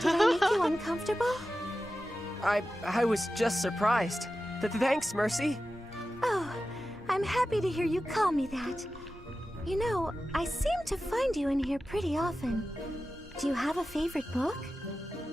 Did I make you uncomfortable? I was just surprised. Thanks, Mercy. Oh, I'm happy to hear you call me that. You know, I seem to find you in here pretty often. Do you have a favorite book?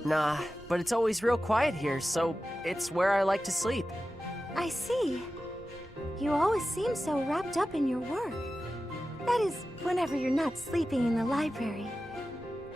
Nah, but it's always real quiet here, so it's where I like to sleep. I see. You always seem so wrapped up in your work. That is, whenever you're not sleeping in the library.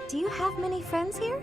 Do you have many friends here?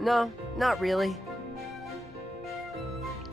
No, not really.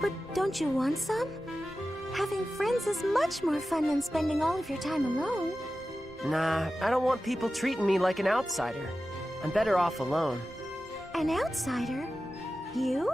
But don't you want some? Having friends is much more fun than spending all of your time alone. Nah, I don't want people treating me like an outsider. I'm better off alone. An outsider? You?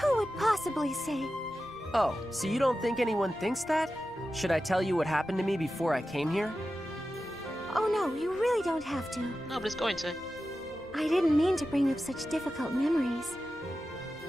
Who would possibly say? Oh, so you don't think anyone thinks that? Should I tell you what happened to me before I came here? Oh no, you really don't have to. Nobody's going to. I didn't mean to bring up such difficult memories.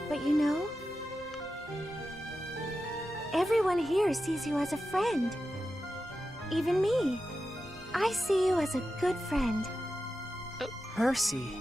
But you know, everyone here sees you as a friend. Even me. I see you as a good friend. Mercy,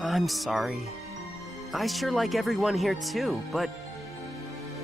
I'm sorry. I sure like everyone here too, but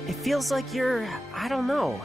it feels like you're, I don't know.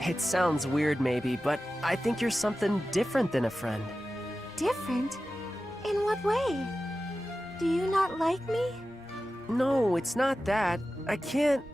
It sounds weird maybe, but I think you're something different than a friend. Different? In what way? Do you not like me? No, it's not that. I can't...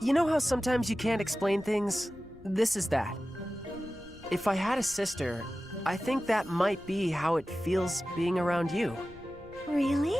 You know how sometimes you can't explain things? This is that. If I had a sister, I think that might be how it feels being around you. Really?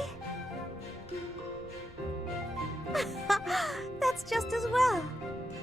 That's just as well.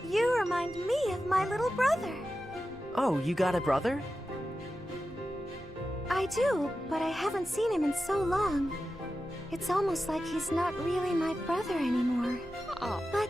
You remind me of my little brother. Oh, you got a brother? I do, but I haven't seen him in so long. It's almost like he's not really my brother anymore. Oh. But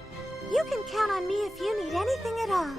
you can count on me if you need anything at all.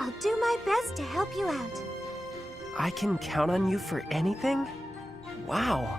I'll do my best to help you out. I can count on you for anything? Wow.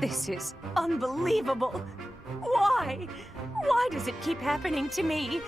This is unbelievable. Why? Why does it keep happening to me?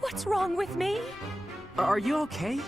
What's wrong with me? Are you okay?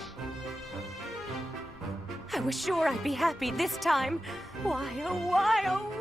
I was sure I'd be happy this time. Why, oh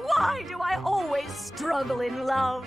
why do I always struggle in love?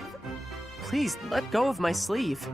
Please, let go of my sleeve.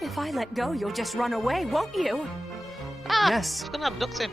If I let go, you'll just run away, won't you? Ah, yes. It's gonna abduct him.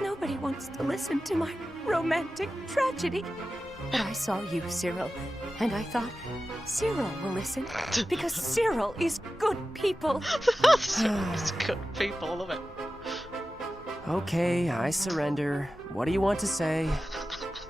Nobody wants to listen to my romantic tragedy. But I saw you, Cyril, and I thought, Cyril will listen, because Cyril is good people. It's good people, I love it. Okay, I surrender. What do you want to say?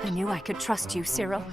I knew I could trust you, Cyril.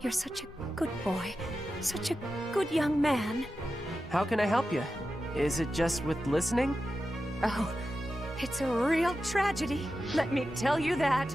You're such a good boy, such a good young man. How can I help you? Is it just with listening? Oh, it's a real tragedy, let me tell you that.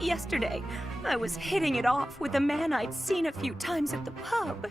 Yesterday, I was hitting it off with a man I'd seen a few times at the pub.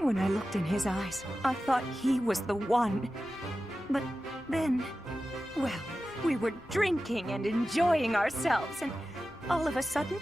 When I looked in his eyes, I thought he was the one. But then, well, We were drinking and enjoying ourselves, and all of a sudden,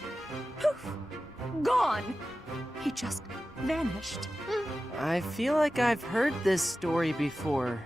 poof, gone. He just vanished. I feel like I've heard this story before.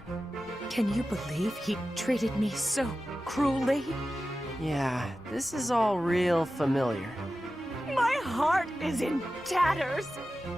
Can you believe he treated me so cruelly? Yeah, this is all real familiar. My heart is in tatters.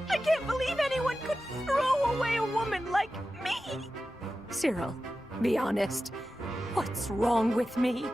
I can't believe anyone could throw away a woman like me. Cyril, be honest. What's wrong with me?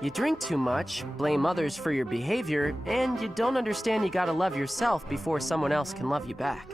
You drink too much, blame others for your behavior, and you don't understand you gotta love yourself before someone else can love you back.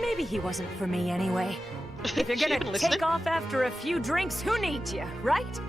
Maybe he wasn't for me anyway. If you're gonna take off after a few drinks, who needs you, right?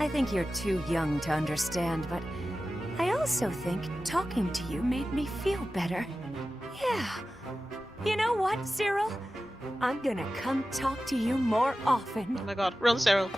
I think you're too young to understand, but I also think talking to you made me feel better. Yeah. You know what, Cyril? I'm gonna come talk to you more often. Oh my god, run, Cyril.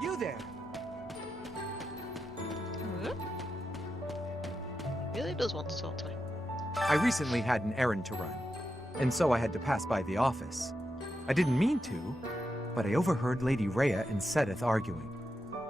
You there! He really does want to talk to me. I recently had an errand to run, and so I had to pass by the office. I didn't mean to, but I overheard Lady Rhea and Sedith arguing.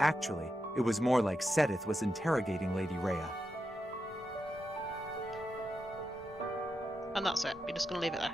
Actually, it was more like Sedith was interrogating Lady Rhea. And that's it. You're just gonna leave it there.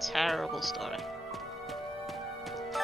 Terrible story.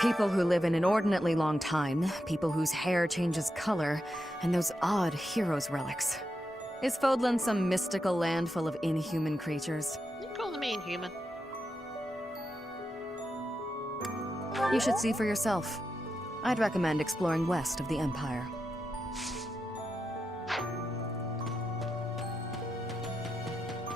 People who live an inordinately long time, people whose hair changes color, and those odd heroes' relics. Is Fodlan some mystical land full of inhuman creatures? You call me inhuman. You should see for yourself. I'd recommend exploring west of the Empire.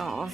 Oh.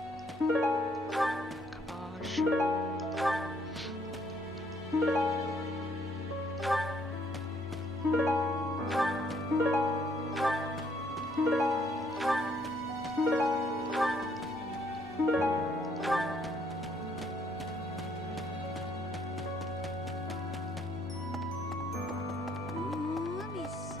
Let me see.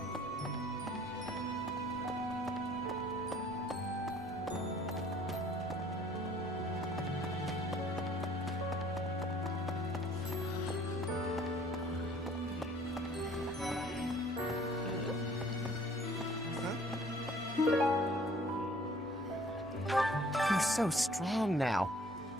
You're so strong now.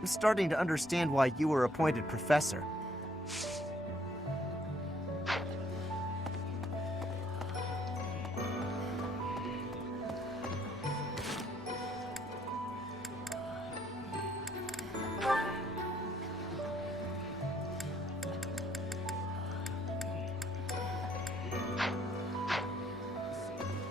I'm starting to understand why you were appointed professor.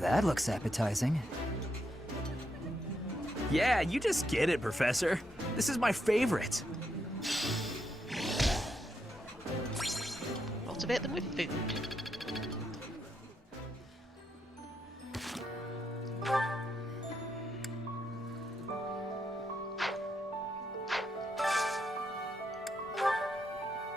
That looks appetizing. Yeah, you just get it, Professor. This is my favorite. Motivate them with food.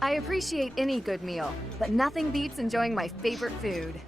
I appreciate any good meal, but nothing beats enjoying my favorite food.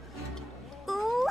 Ooh,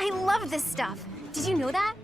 I love this stuff. Did you know that?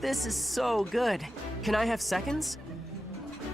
This is so good. Can I have seconds?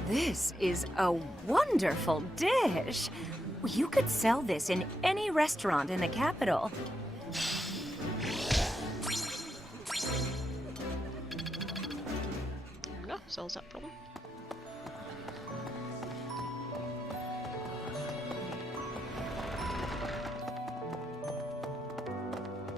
This is a wonderful dish. You could sell this in any restaurant in the capital. There we go, solves that problem.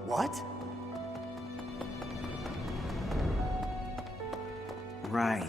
What? Right.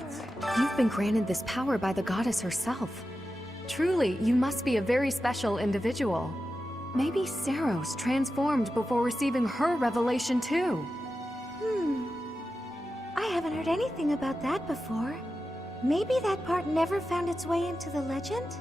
You've been granted this power by the goddess herself. Truly, you must be a very special individual. Maybe Seros transformed before receiving her revelation too. I haven't heard anything about that before. Maybe that part never found its way into the legend?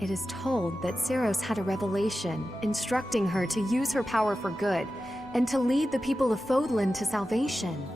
It is told that Seros had a revelation, instructing her to use her power for good, and to lead the people of Fodlan to salvation.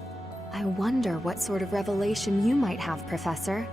I wonder what sort of revelation you might have, Professor.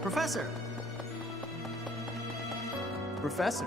Professor! Professor.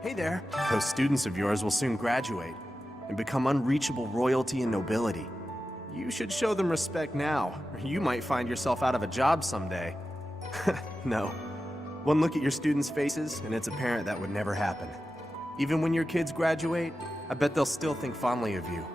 Hey there. Those students of yours will soon graduate and become unreachable royalty and nobility. You should show them respect now, or you might find yourself out of a job someday. No. One look at your students' faces, and it's apparent that would never happen. Even when your kids graduate, I bet they'll still think fondly of you.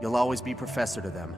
You'll always be professor to them.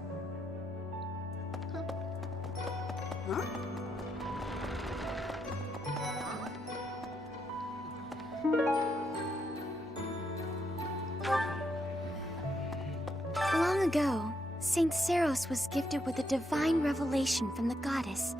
Long ago, Saint Seros was gifted with a divine revelation from the goddess,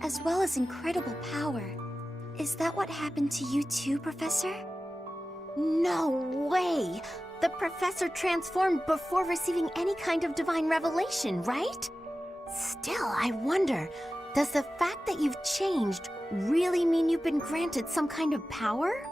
as well as incredible power. Is that what happened to you too, Professor? No way! The professor transformed before receiving any kind of divine revelation, right? Still, I wonder, does the fact that you've changed really mean you've been granted some kind of power?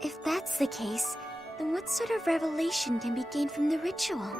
If that's the case, then what sort of revelation can be gained from the ritual?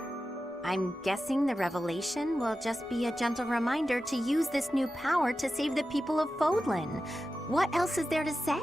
I'm guessing the revelation will just be a gentle reminder to use this new power to save the people of Fodlan. What else is there to say?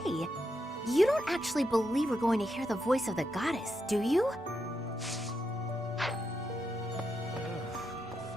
You don't actually believe we're going to hear the voice of the goddess, do you?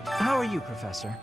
How are you, Professor?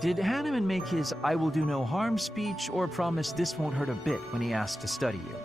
Did Hanneman make his "I will do no harm" speech or promise this won't hurt a bit when he asked to study you?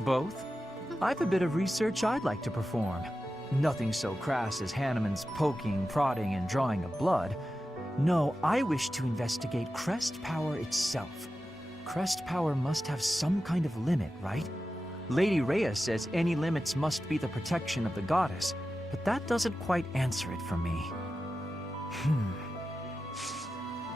Both? I've a bit of research I'd like to perform. Nothing so crass as Hanneman's poking, prodding, and drawing of blood. No, I wish to investigate crest power itself. Crest power must have some kind of limit, right? Lady Rhea says any limits must be the protection of the goddess, but that doesn't quite answer it for me.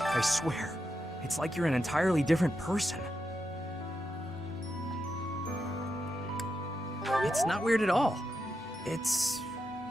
I swear, it's like you're an entirely different person. It's not weird at all.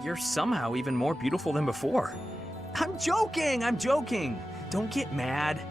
You're somehow even more beautiful than before. I'm joking! I'm joking! Don't get mad.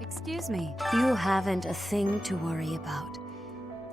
Excuse me. You haven't a thing to worry about.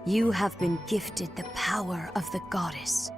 You have been gifted the power of the goddess.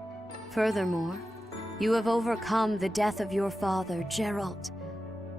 Furthermore, you have overcome the death of your father, Geralt,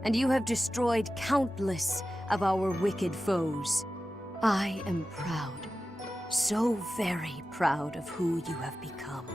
and you have destroyed countless of our wicked foes. I am proud, so very proud of who you have become.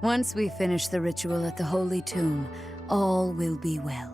Once we finish the ritual at the Holy Tomb, all will be well.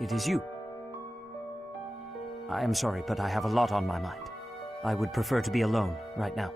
It is you. I am sorry, but I have a lot on my mind. I would prefer to be alone right now.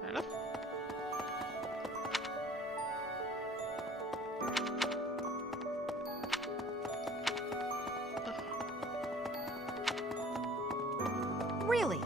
Fair enough. Really?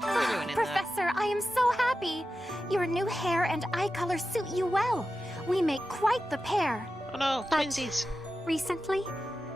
What are you doing in there? Professor, I am so happy. Your new hair and eye color suit you well. We make quite the pair. Oh no, twinsies. Recently,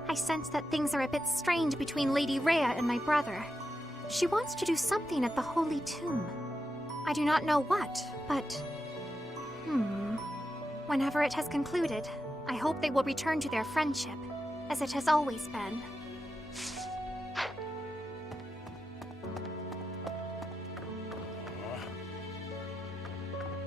I sense that things are a bit strange between Lady Rhea and my brother. She wants to do something at the Holy Tomb. I do not know what, but... Whenever it has concluded, I hope they will return to their friendship, as it has always been.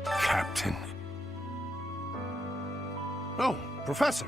Captain. Oh, Professor.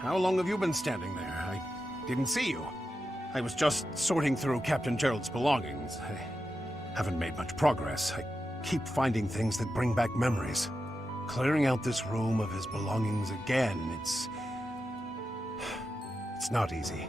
How long have you been standing there? I didn't see you. I was just sorting through Captain Gerald's belongings. I haven't made much progress. I keep finding things that bring back memories. Clearing out this room of his belongings again, it's not easy.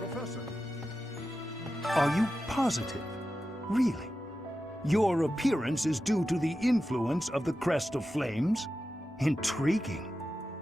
Professor, are you positive? Really? Your appearance is due to the influence of the Crest of Flames? Intriguing.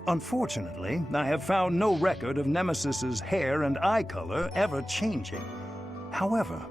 Unfortunately, I have found no record of Nemesis's hair and eye color ever changing. However,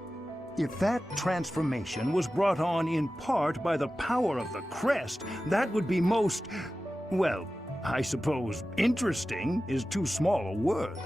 if that transformation was brought on in part by the power of the Crest, that would be most, well, I suppose interesting is too small a word.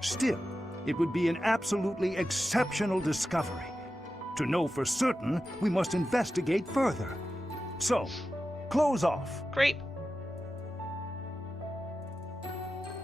Still, it would be an absolutely exceptional discovery. To know for certain, we must investigate further. So, close off. Great.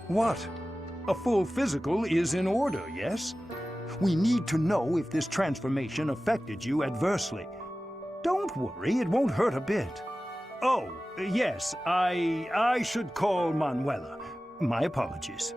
What? A full physical is in order, yes? We need to know if this transformation affected you adversely. Don't worry, it won't hurt a bit. Oh, yes, I should call Manuela. My apologies.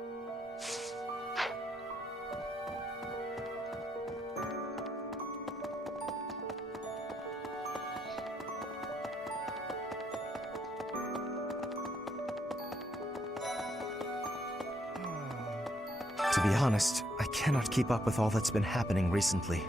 To be honest, I cannot keep up with all that's been happening recently.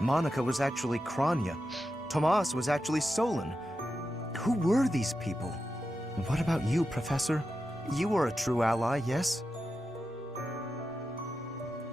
Monica was actually Kranya. Tomas was actually Solon. Who were these people? What about you, Professor? You were a true ally, yes?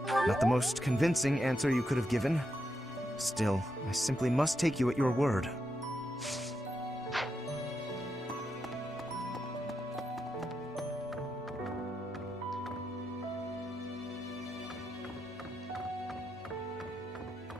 Not the most convincing answer you could have given. Still, I simply must take you at your word.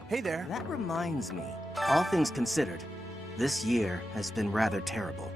Hey there. That reminds me. All things considered, this year has been rather terrible.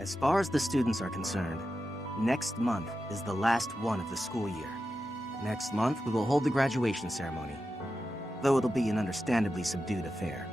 As far as the students are concerned, next month is the last one of the school year. Next month, we will hold the graduation ceremony, though it'll be an understandably subdued affair.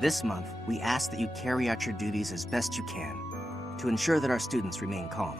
This month, we ask that you carry out your duties as best you can, to ensure that our students remain calm.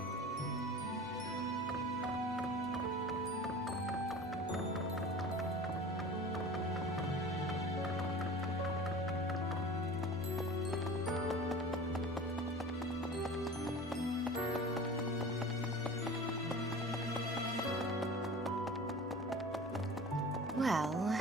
Well...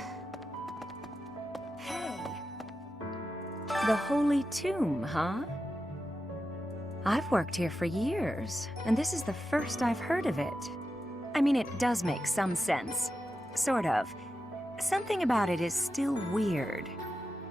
Hey. The Holy Tomb, huh? I've worked here for years, and this is the first I've heard of it. I mean, it does make some sense. Sort of. Something about it is still weird.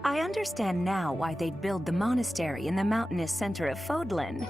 I understand now why they'd build the monastery in the mountainous center of Fodlan.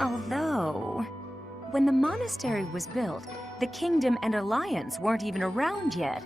Although... when the monastery was built, the Kingdom and Alliance weren't even around yet.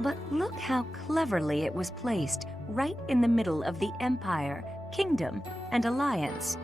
But look how cleverly it was placed, right in the middle of the Empire, Kingdom, and Alliance.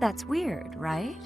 That's weird, right?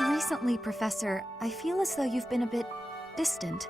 Recently, Professor, I feel as though you've been a bit distant.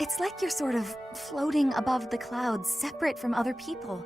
It's like you're sort of floating above the clouds, separate from other people.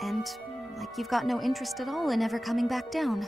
And like you've got no interest at all in ever coming back down.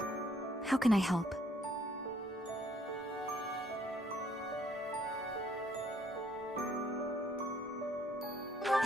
How can I help?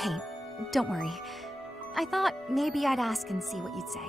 Hey, don't worry. I thought maybe I'd ask and see what you'd say.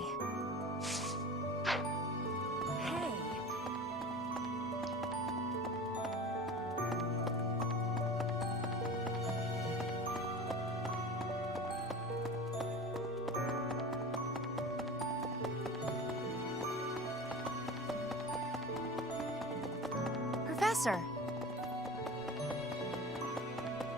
Professor.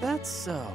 That's so.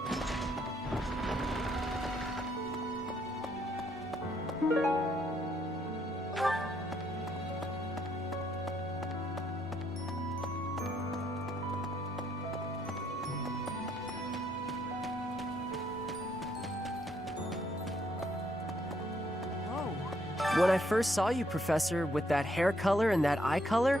When I first saw you, Professor, with that hair color and that eye color,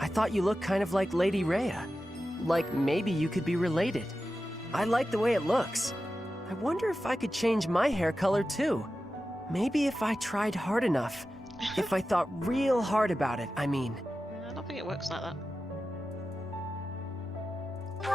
I thought you looked kind of like Lady Rhea. Like maybe you could be related. I like the way it looks. I wonder if I could change my hair color too. Maybe if I tried hard enough. If I thought real hard about it, I mean. I don't think it works like that.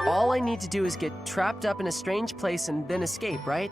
All I need to do is get trapped up in a strange place and then escape, right?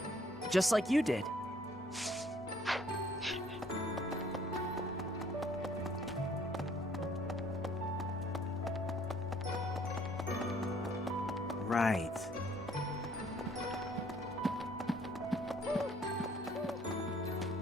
Just like you did. Right.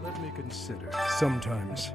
Let me consider. Sometimes,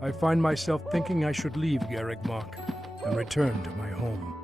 I find myself thinking I should leave Garrick Mach and return to my home,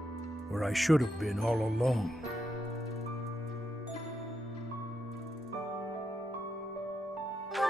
where I should have been all along.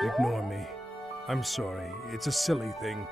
Ignore me. I'm sorry. It's a silly thing.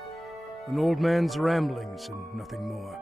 An old man's ramblings and nothing more.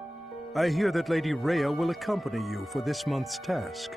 I hear that Lady Rhea will accompany you for this month's task.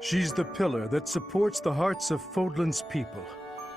She's the pillar that supports the hearts of Fodlan's people.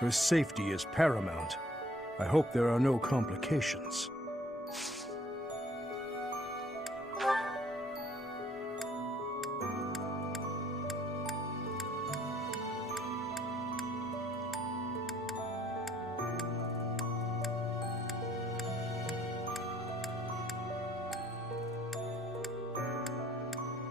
Her safety is paramount. I hope there are no complications.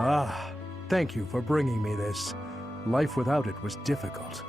Ah, thank you for bringing me this. Life without it was difficult.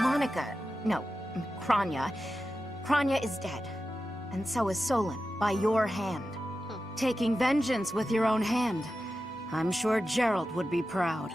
Monica, no, Kranya. Kranya is dead. And so is Solon, by your hand. Taking vengeance with your own hand. I'm sure Gerald would be proud.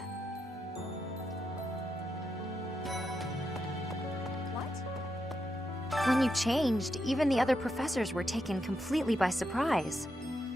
When you changed, even the other professors were taken completely by surprise.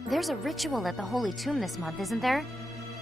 There's a ritual at the Holy Tomb this month, isn't there?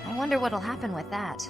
I wonder what'll happen with that.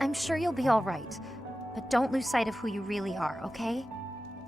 I'm sure you'll be all right, but don't lose sight of who you really are, okay?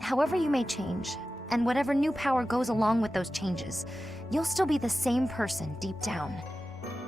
However you may change, and whatever new power goes along with those changes, you'll still be the same person deep down.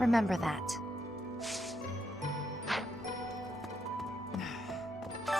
Remember that.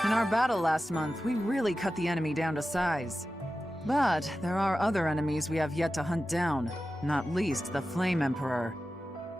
In our battle last month, we really cut the enemy down to size. But there are other enemies we have yet to hunt down, not least the Flame Emperor.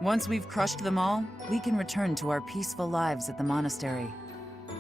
Once we've crushed them all, we can return to our peaceful lives at the monastery.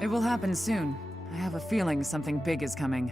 It will happen soon. I have a feeling something big is coming.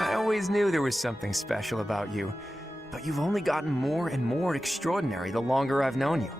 I always knew there was something special about you, but you've only gotten more and more extraordinary the longer I've known you.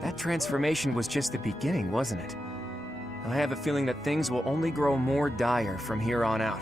That transformation was just the beginning, wasn't it? I have a feeling that things will only grow more dire from here on out.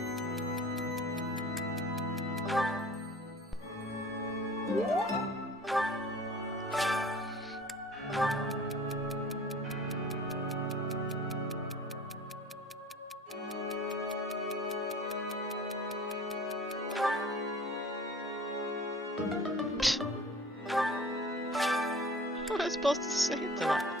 What am I supposed to say to that?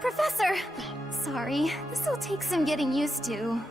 Professor! Sorry, this'll take some getting used to.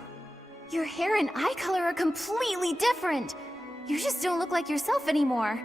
Your hair and eye color are completely different. You just don't look like yourself anymore.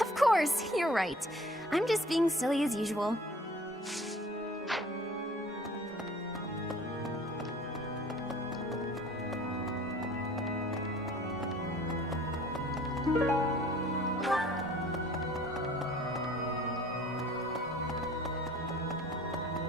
Of course, you're right. I'm just being silly as usual.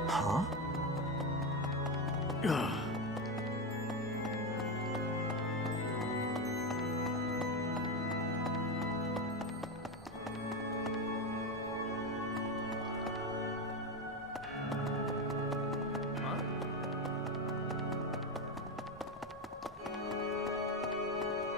Huh?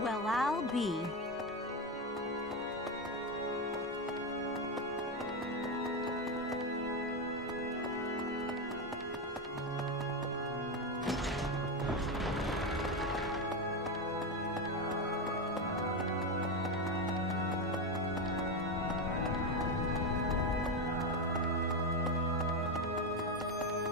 Well, I'll be.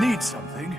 Need something?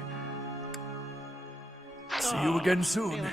See you again soon.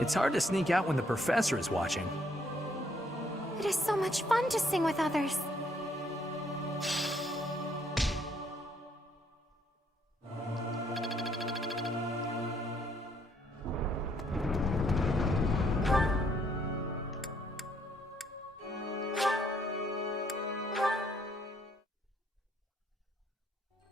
It's hard to sneak out when the professor is watching. It is so much fun to sing with others.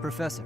Professor.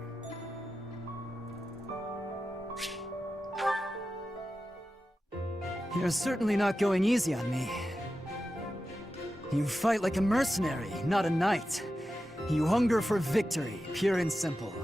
You're certainly not going easy on me. You fight like a mercenary, not a knight. You hunger for victory, pure and simple.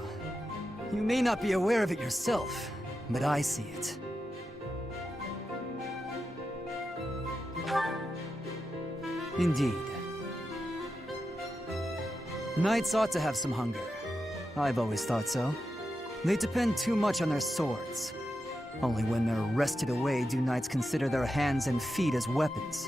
You may not be aware of it yourself, but I see it. Indeed. Knights ought to have some hunger. I've always thought so. They depend too much on their swords. Only when they're wrested away do knights consider their hands and feet as weapons.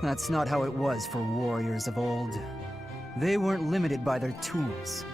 That's not how it was for warriors of old. They weren't limited by their tools.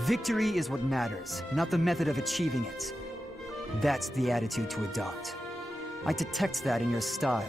Victory is what matters, not the method of achieving it. That's the attitude to adopt. I detect that in your style.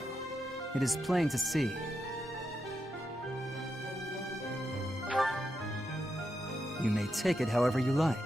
It is plain to see. You may take it however you like.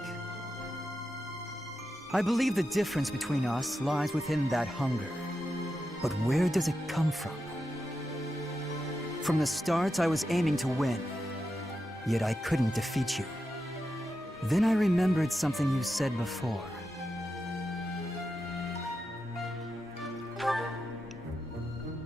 I believe the difference between us lies within that hunger. But where does it come from? From the start, I was aiming to win. Yet I couldn't defeat you. Then I remembered something you said before.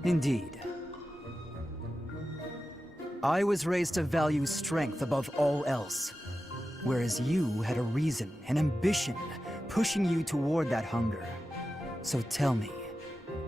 Indeed. I was raised to value strength above all else, whereas you had a reason, an ambition, pushing you toward that hunger. So tell me,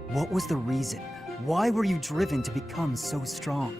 what was the reason? Why were you driven to become so strong?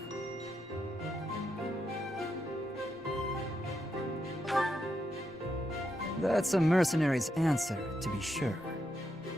That's a mercenary's answer, to be sure.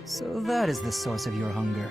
So that is the source of your hunger.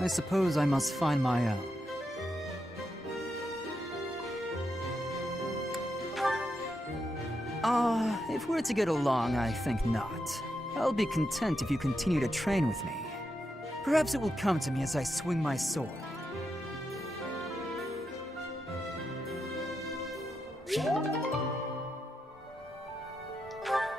I suppose I must find my own. If we're to get along, I think not. I'll be content if you continue to train with me. Perhaps it will come to me as I swing my sword.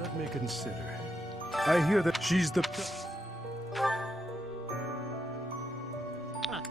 Let me consider. I hear that she's the...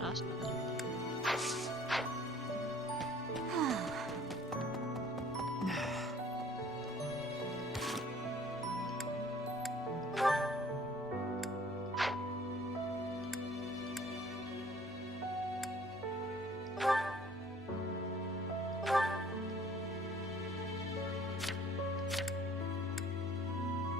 Nice.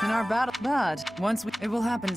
In our battle, but once we... it will happen.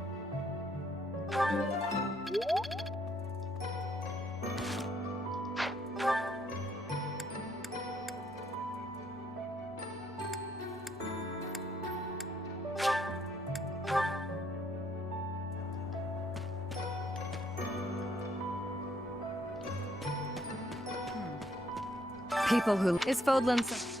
People who... Is Fodlan's...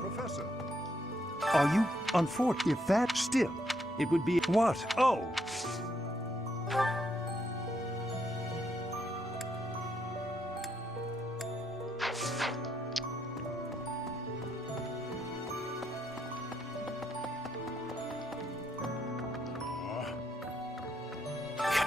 Professor, are you unfortunate? If that still, it would be what? Oh!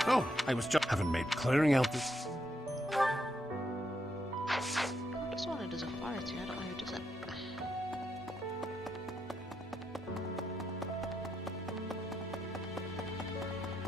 Oh, I was just haven't made clearing out this. This one does authority, I don't know who does it.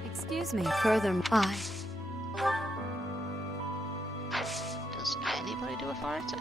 Excuse me, further... Does anybody do authority?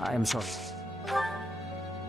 I am sorry.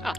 Ah.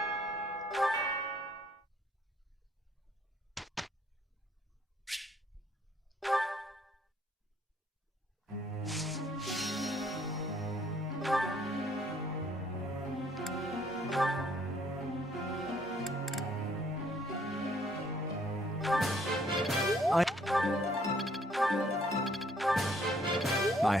I...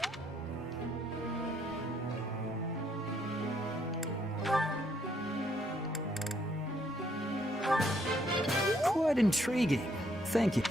Quite intriguing. Thank you.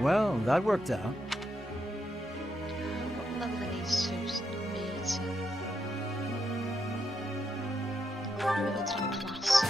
Well, that worked out. What level it needs to meet? Maybe go to that class.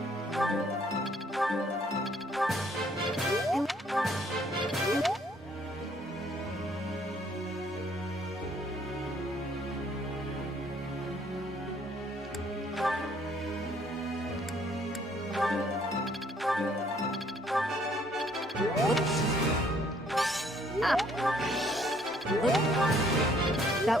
That...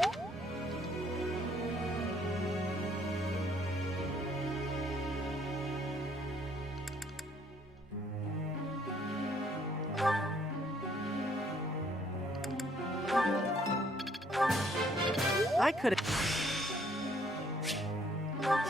I could.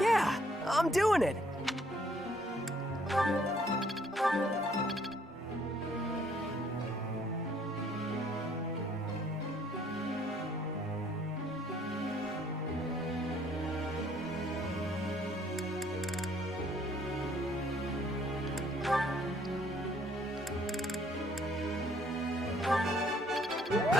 Yeah, I'm doing it.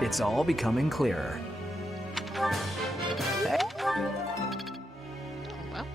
It's all becoming clearer. Well.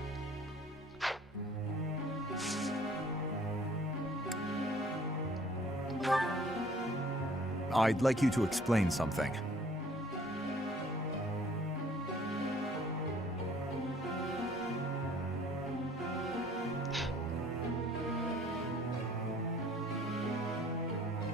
I'd like you to explain something.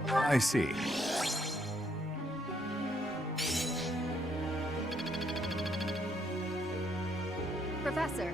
I see. Professor.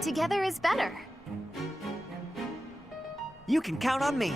Together is better. You can count on me.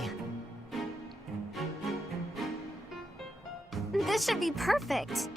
This should be perfect.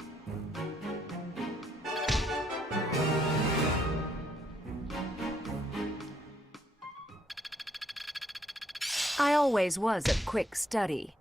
I always was a quick study.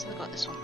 So they got this one.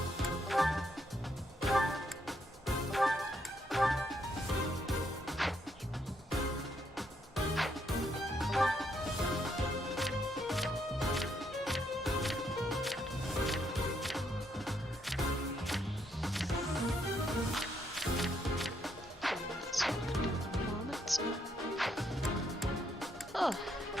Oh. I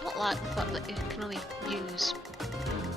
don't like the fact that you can only use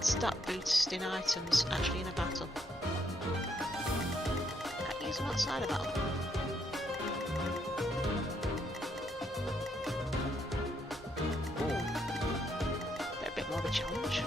stat boosting items actually in a battle. Can't use them outside of battle. Ooh. They're a bit more of a challenge.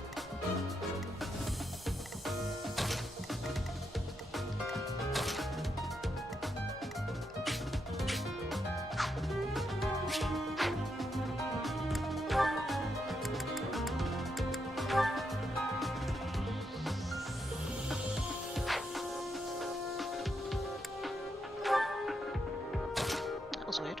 That was weird.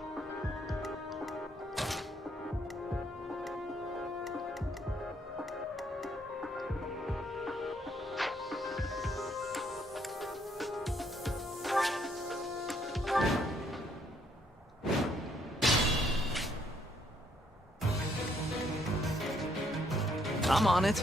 I'm on it.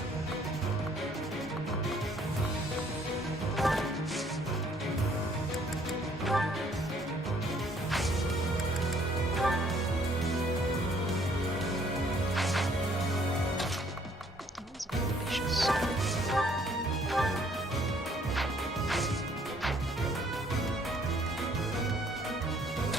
That's ambitious.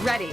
Ready.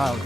I'll go.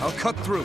I'll cut through.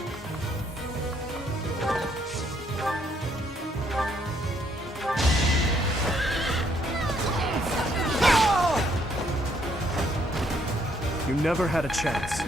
You never had a chance.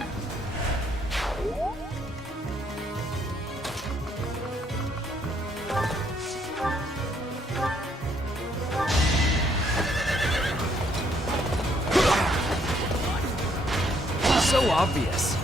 So obvious.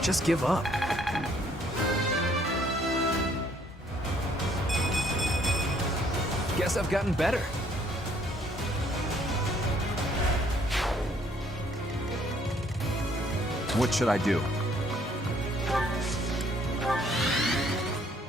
Just give up. Guess I've gotten better. What should I do?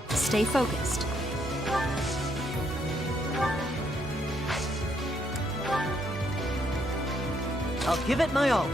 Stay focused. I'll give it my all.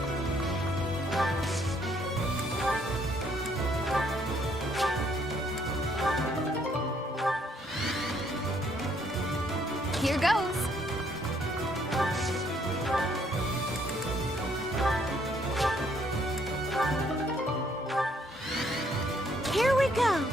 Here goes. Here we go.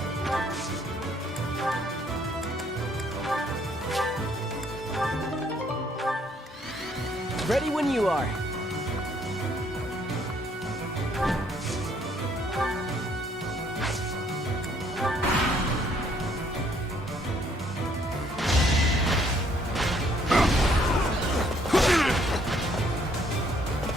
Ready when you are.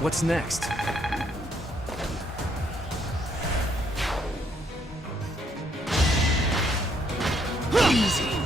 What's next? Easy.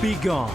Be gone.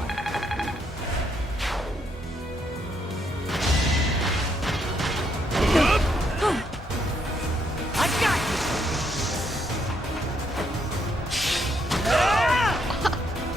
I got you!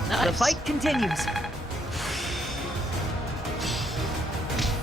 Nice. The fight continues.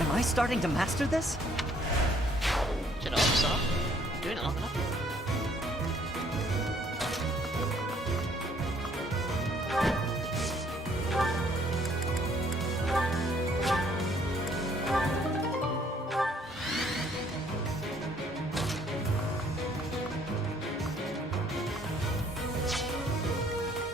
Am I starting to master this? Should hope so. Doing it long enough.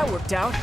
that worked out.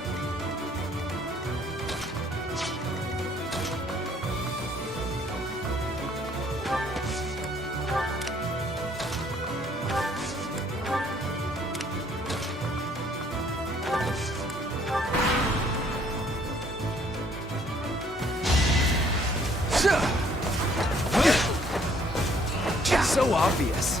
So obvious.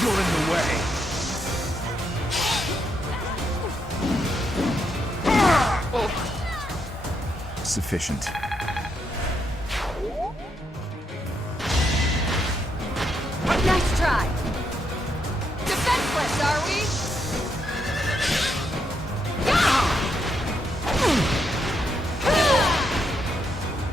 You're in the way. Sufficient. Nice try. Defenseless, are we?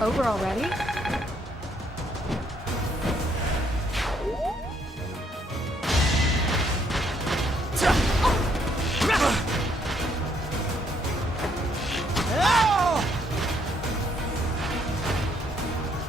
Over already?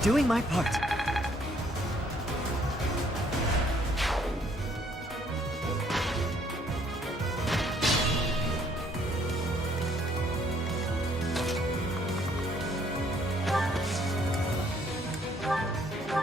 Doing my part.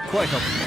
Quite helpful.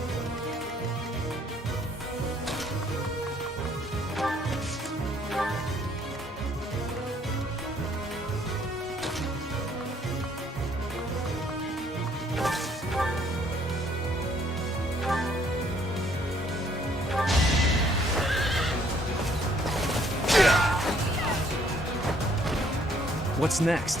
What's next?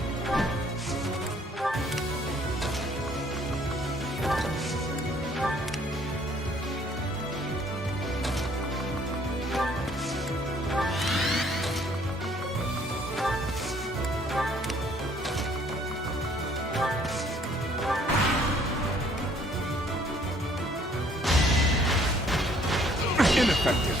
Ineffective.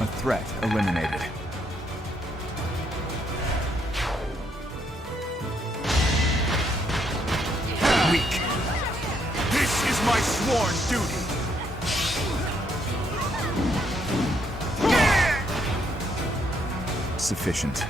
A threat eliminated. Weak. This is my sworn duty. Sufficient.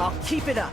I'll keep it up.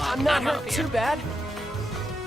I'm not hurt too bad.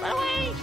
Run away!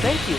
Thank you.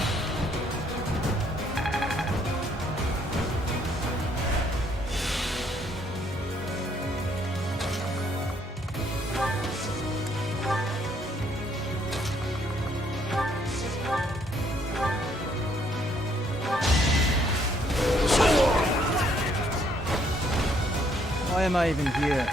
Why am I even here?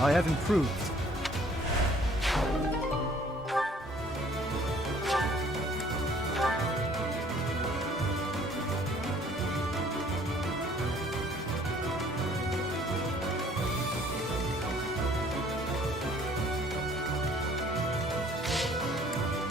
I have improved.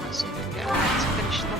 Let's see if we can get her to finish them off.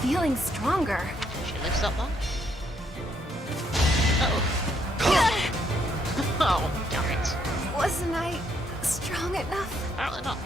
Feeling stronger. She lives that long? Uh-oh. Oh, damn it. Wasn't I strong enough? Apparently not.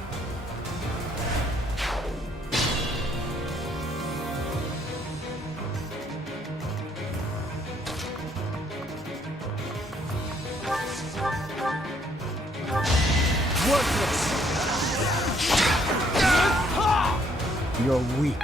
You're weak.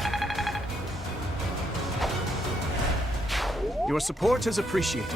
Your support is appreciated.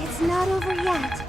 It's not over yet.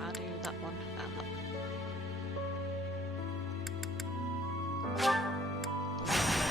I'll do that one and that one.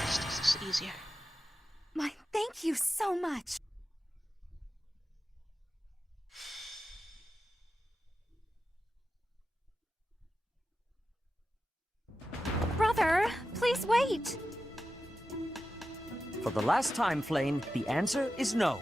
This is easier. My thank you so much. Brother, please wait. For the last time, Flame, the answer is no.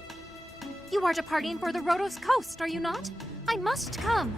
You are departing for the Rhodos coast, are you not? I must come.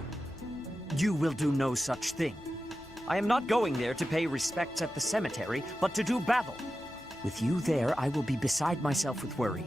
You will do no such thing. I am not going there to pay respects at the cemetery, but to do battle. With you there, I will be beside myself with worry.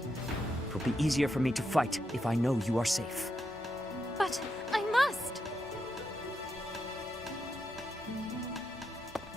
It will be easier for me to fight if I know you are safe. But I must.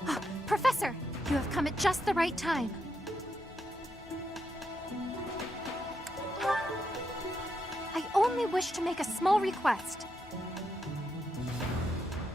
Ah, Professor, you have come at just the right time. I only wish to make a small request.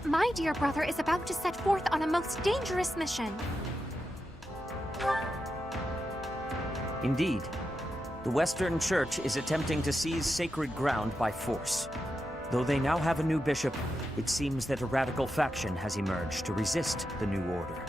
My dear brother is about to set forth on a most dangerous mission. Indeed. The Western Church is attempting to seize sacred ground by force. Though they now have a new bishop, it seems that a radical faction has emerged to resist the new order.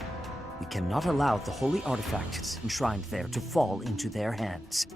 We cannot allow the holy artifacts enshrined there to fall into their hands.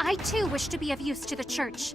I too wish to be of use to the Church.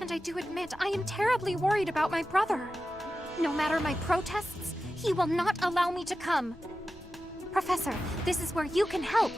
And I do admit I am terribly worried about my brother. No matter my protests, he will not allow me to come. Professor, this is where you can help.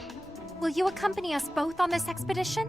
Will you accompany us both on this expedition?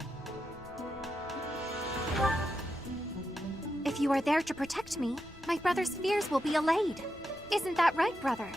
If you are there to protect me, my brother's fears will be allayed. Isn't that right, brother?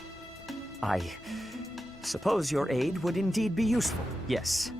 I suppose your aid would indeed be useful, yes.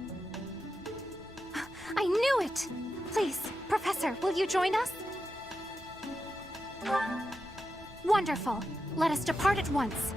I knew it! Please, Professor, will you join us? Wonderful. Let us depart at once.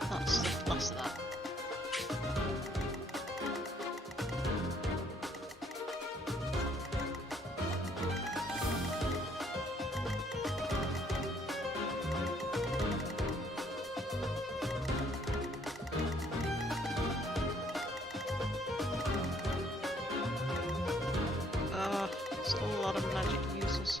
There's a lot of magic uses.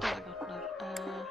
Oh my god, no.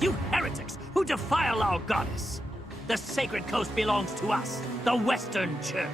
You heretics who defile our goddess! The sacred coast belongs to us, the Western Church.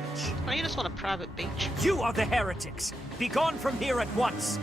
Oh, you just want a private beach. You are the heretics! Be gone from here at once!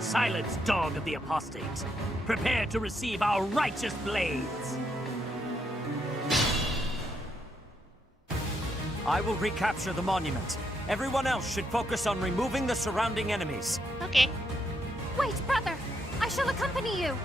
Silence, dog of the apostates. Prepare to receive our righteous blades. I will recapture the monument. Everyone else should focus on removing the surrounding enemies. Okay. Wait, brother! I shall accompany you!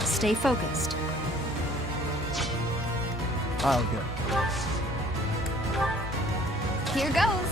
Stay focused. I'll go. Here goes!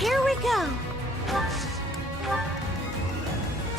Here we go!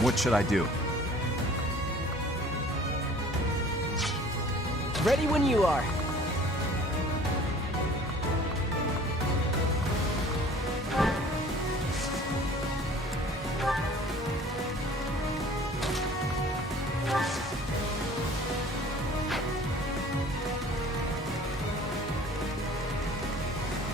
What should I do? Ready when you are.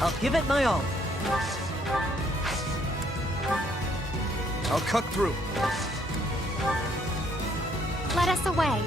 I'll give it my all. I'll cut through. Let us away.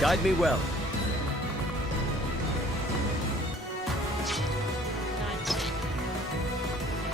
Guide me well.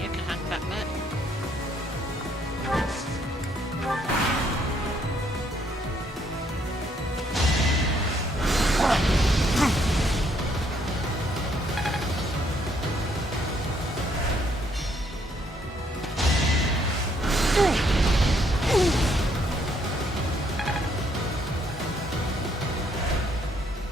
You can hang back, mate.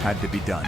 Had to be done.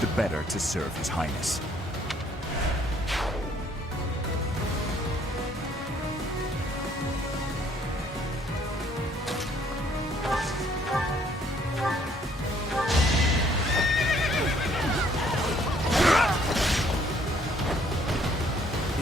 The better to serve His Highness.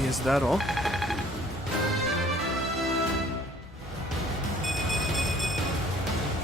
Is that all?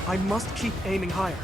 I must keep aiming higher.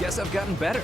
Guess I've gotten better.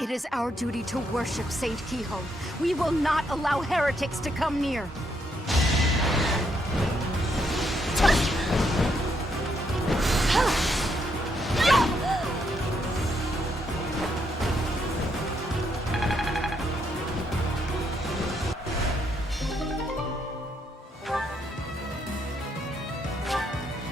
It is our duty to worship Saint Kehoe. We will not allow heretics to come near.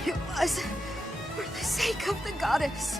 thought it was. For the sake of the goddess.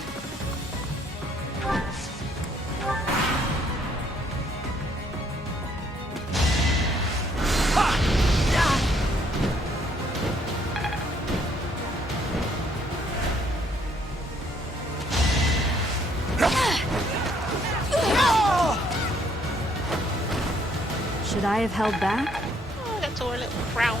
Should I have held back? Oh, that's our little crown.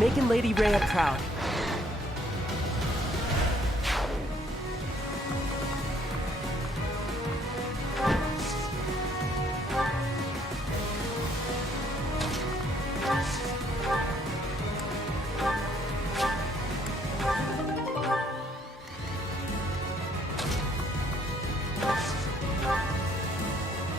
Making Lady Rhea proud.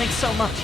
Thanks so much.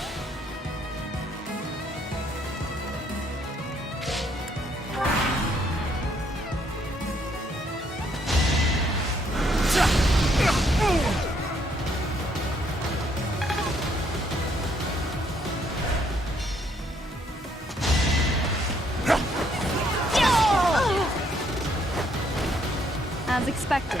As expected.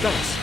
Thanks.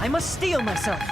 I must steel myself.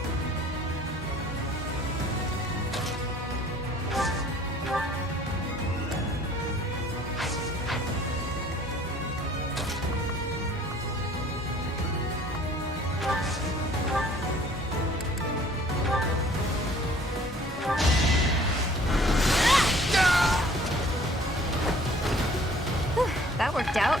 checked out.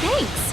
Thanks!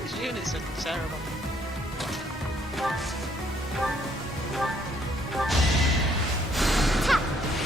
These units are terrible.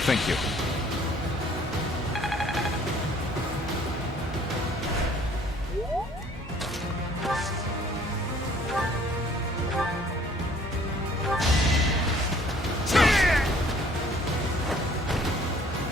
Thank you.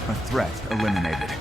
A threat eliminated.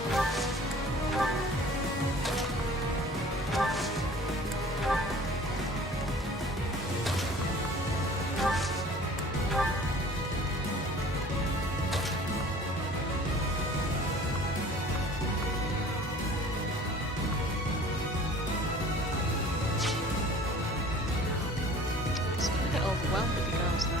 It's gonna get overwhelmed if he goes there.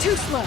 Too slow.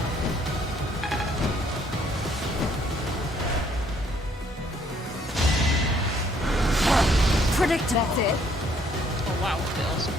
Predictable. That's it. Oh wow, that's awesome.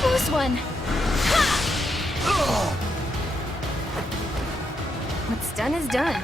Who's one? What's done is done.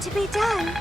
got to be done.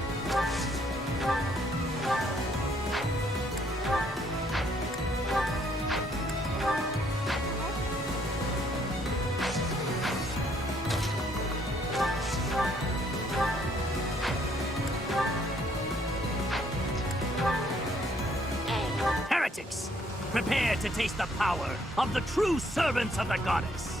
Heretics, prepare to taste the power of the true servants of the goddess.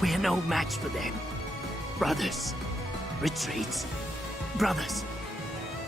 We're no match for them. Brothers, retreat. Brothers,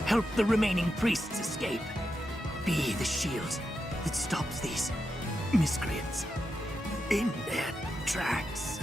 help the remaining priests escape. Be the shield that stops these miscreants in their tracks.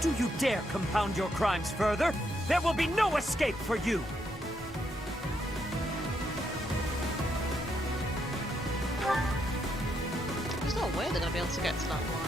Do you dare compound your crimes further? There will be no escape for you! There's no way they're gonna be able to get to that line.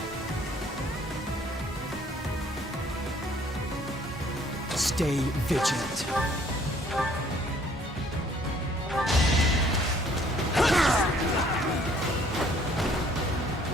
Stay vigilant.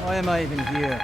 Why am I even here?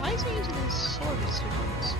Why is he using his sword with two hands?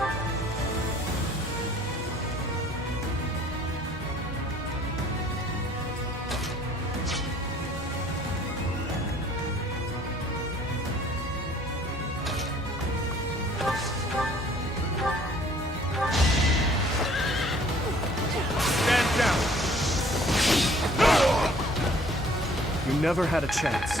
You never had a chance.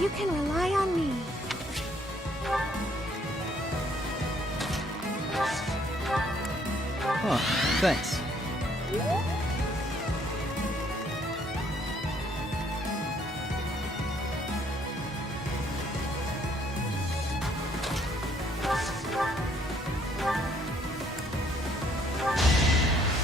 You can rely on me. Huh, thanks.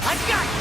I've got you!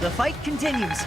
The fight continues.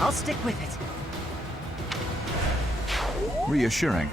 I'll stick with it. Reassuring.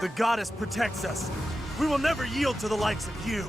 The goddess protects us. We will never yield to the likes of you.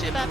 Too bad.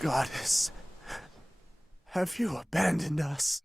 Goddess, have you abandoned us?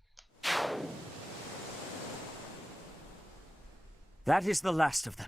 That is the last of them.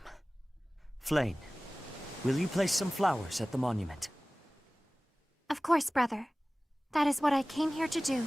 Flame, will you place some flowers at the monument? Of course, brother. That is what I came here to do.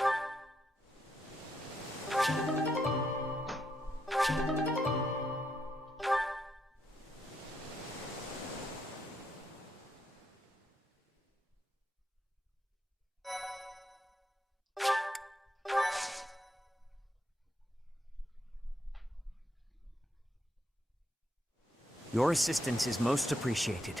Your assistance is most appreciated.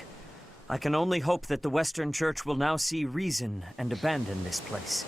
I can only hope that the Western Church will now see reason and abandon this place.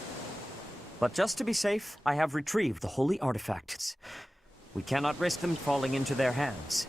But just to be safe, I have retrieved the holy artifacts. We cannot risk them falling into their hands.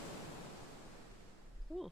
Ooh.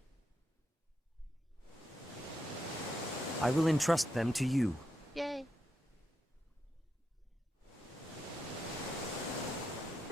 I will entrust them to you. Yay.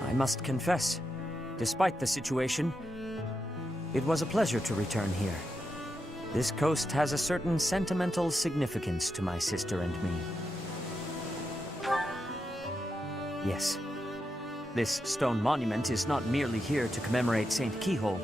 I must confess, despite the situation, it was a pleasure to return here. This coast has a certain sentimental significance to my sister and me. Yes. This stone monument is not merely here to commemorate Saint Keyhole.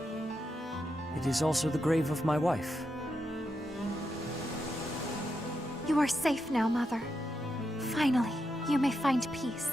It is also the grave of my wife. You are safe now, Mother. Finally, you may find peace.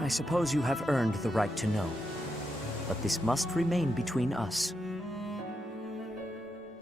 I suppose you have earned the right to know. But this must remain between us.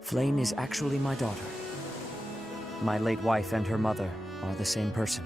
Flayn is actually my daughter. My late wife and her mother are the same person.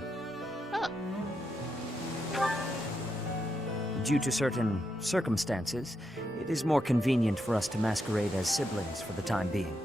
Due to certain circumstances, it is more convenient for us to masquerade as siblings for the time being.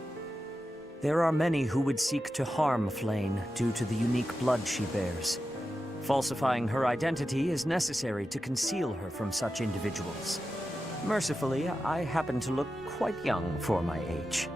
There are many who would seek to harm Flayn due to the unique blood she bears. Falsifying her identity is necessary to conceal her from such individuals. Mercifully, I happen to look quite young for my age.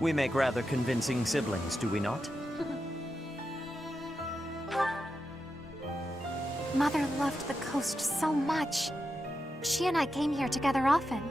We make rather convincing siblings, do we not? Mother loved the coast so much. She and I came here together often.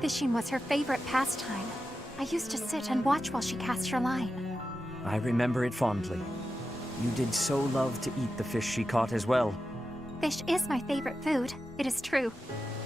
Fishing was her favorite pastime. I used to sit and watch while she cast her line. I remember it fondly. You did so love to eat the fish she caught as well. Fish is my favorite food, it is true.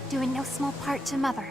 Due in no small part to Mother.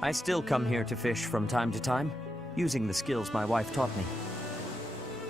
I still come here to fish from time to time, using the skills my wife taught me.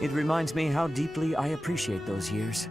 It reminds me how deeply I appreciate those years,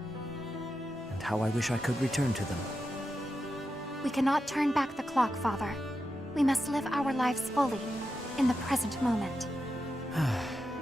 and how I wish I could return to them. We cannot turn back the clock, Father. We must live our lives fully, in the present moment.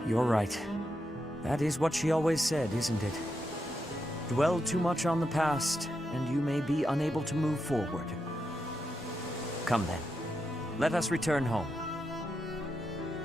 You're right. That is what she always said, isn't it? Dwell too much on the past, and you may be unable to move forward. Come then. Let us return home.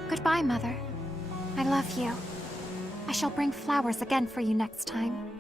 Goodbye, Mother. I love you. I shall bring flowers again for you next time.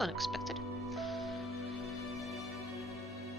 Unexpected.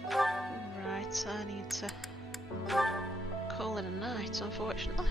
Right, I need to call it a night, unfortunately.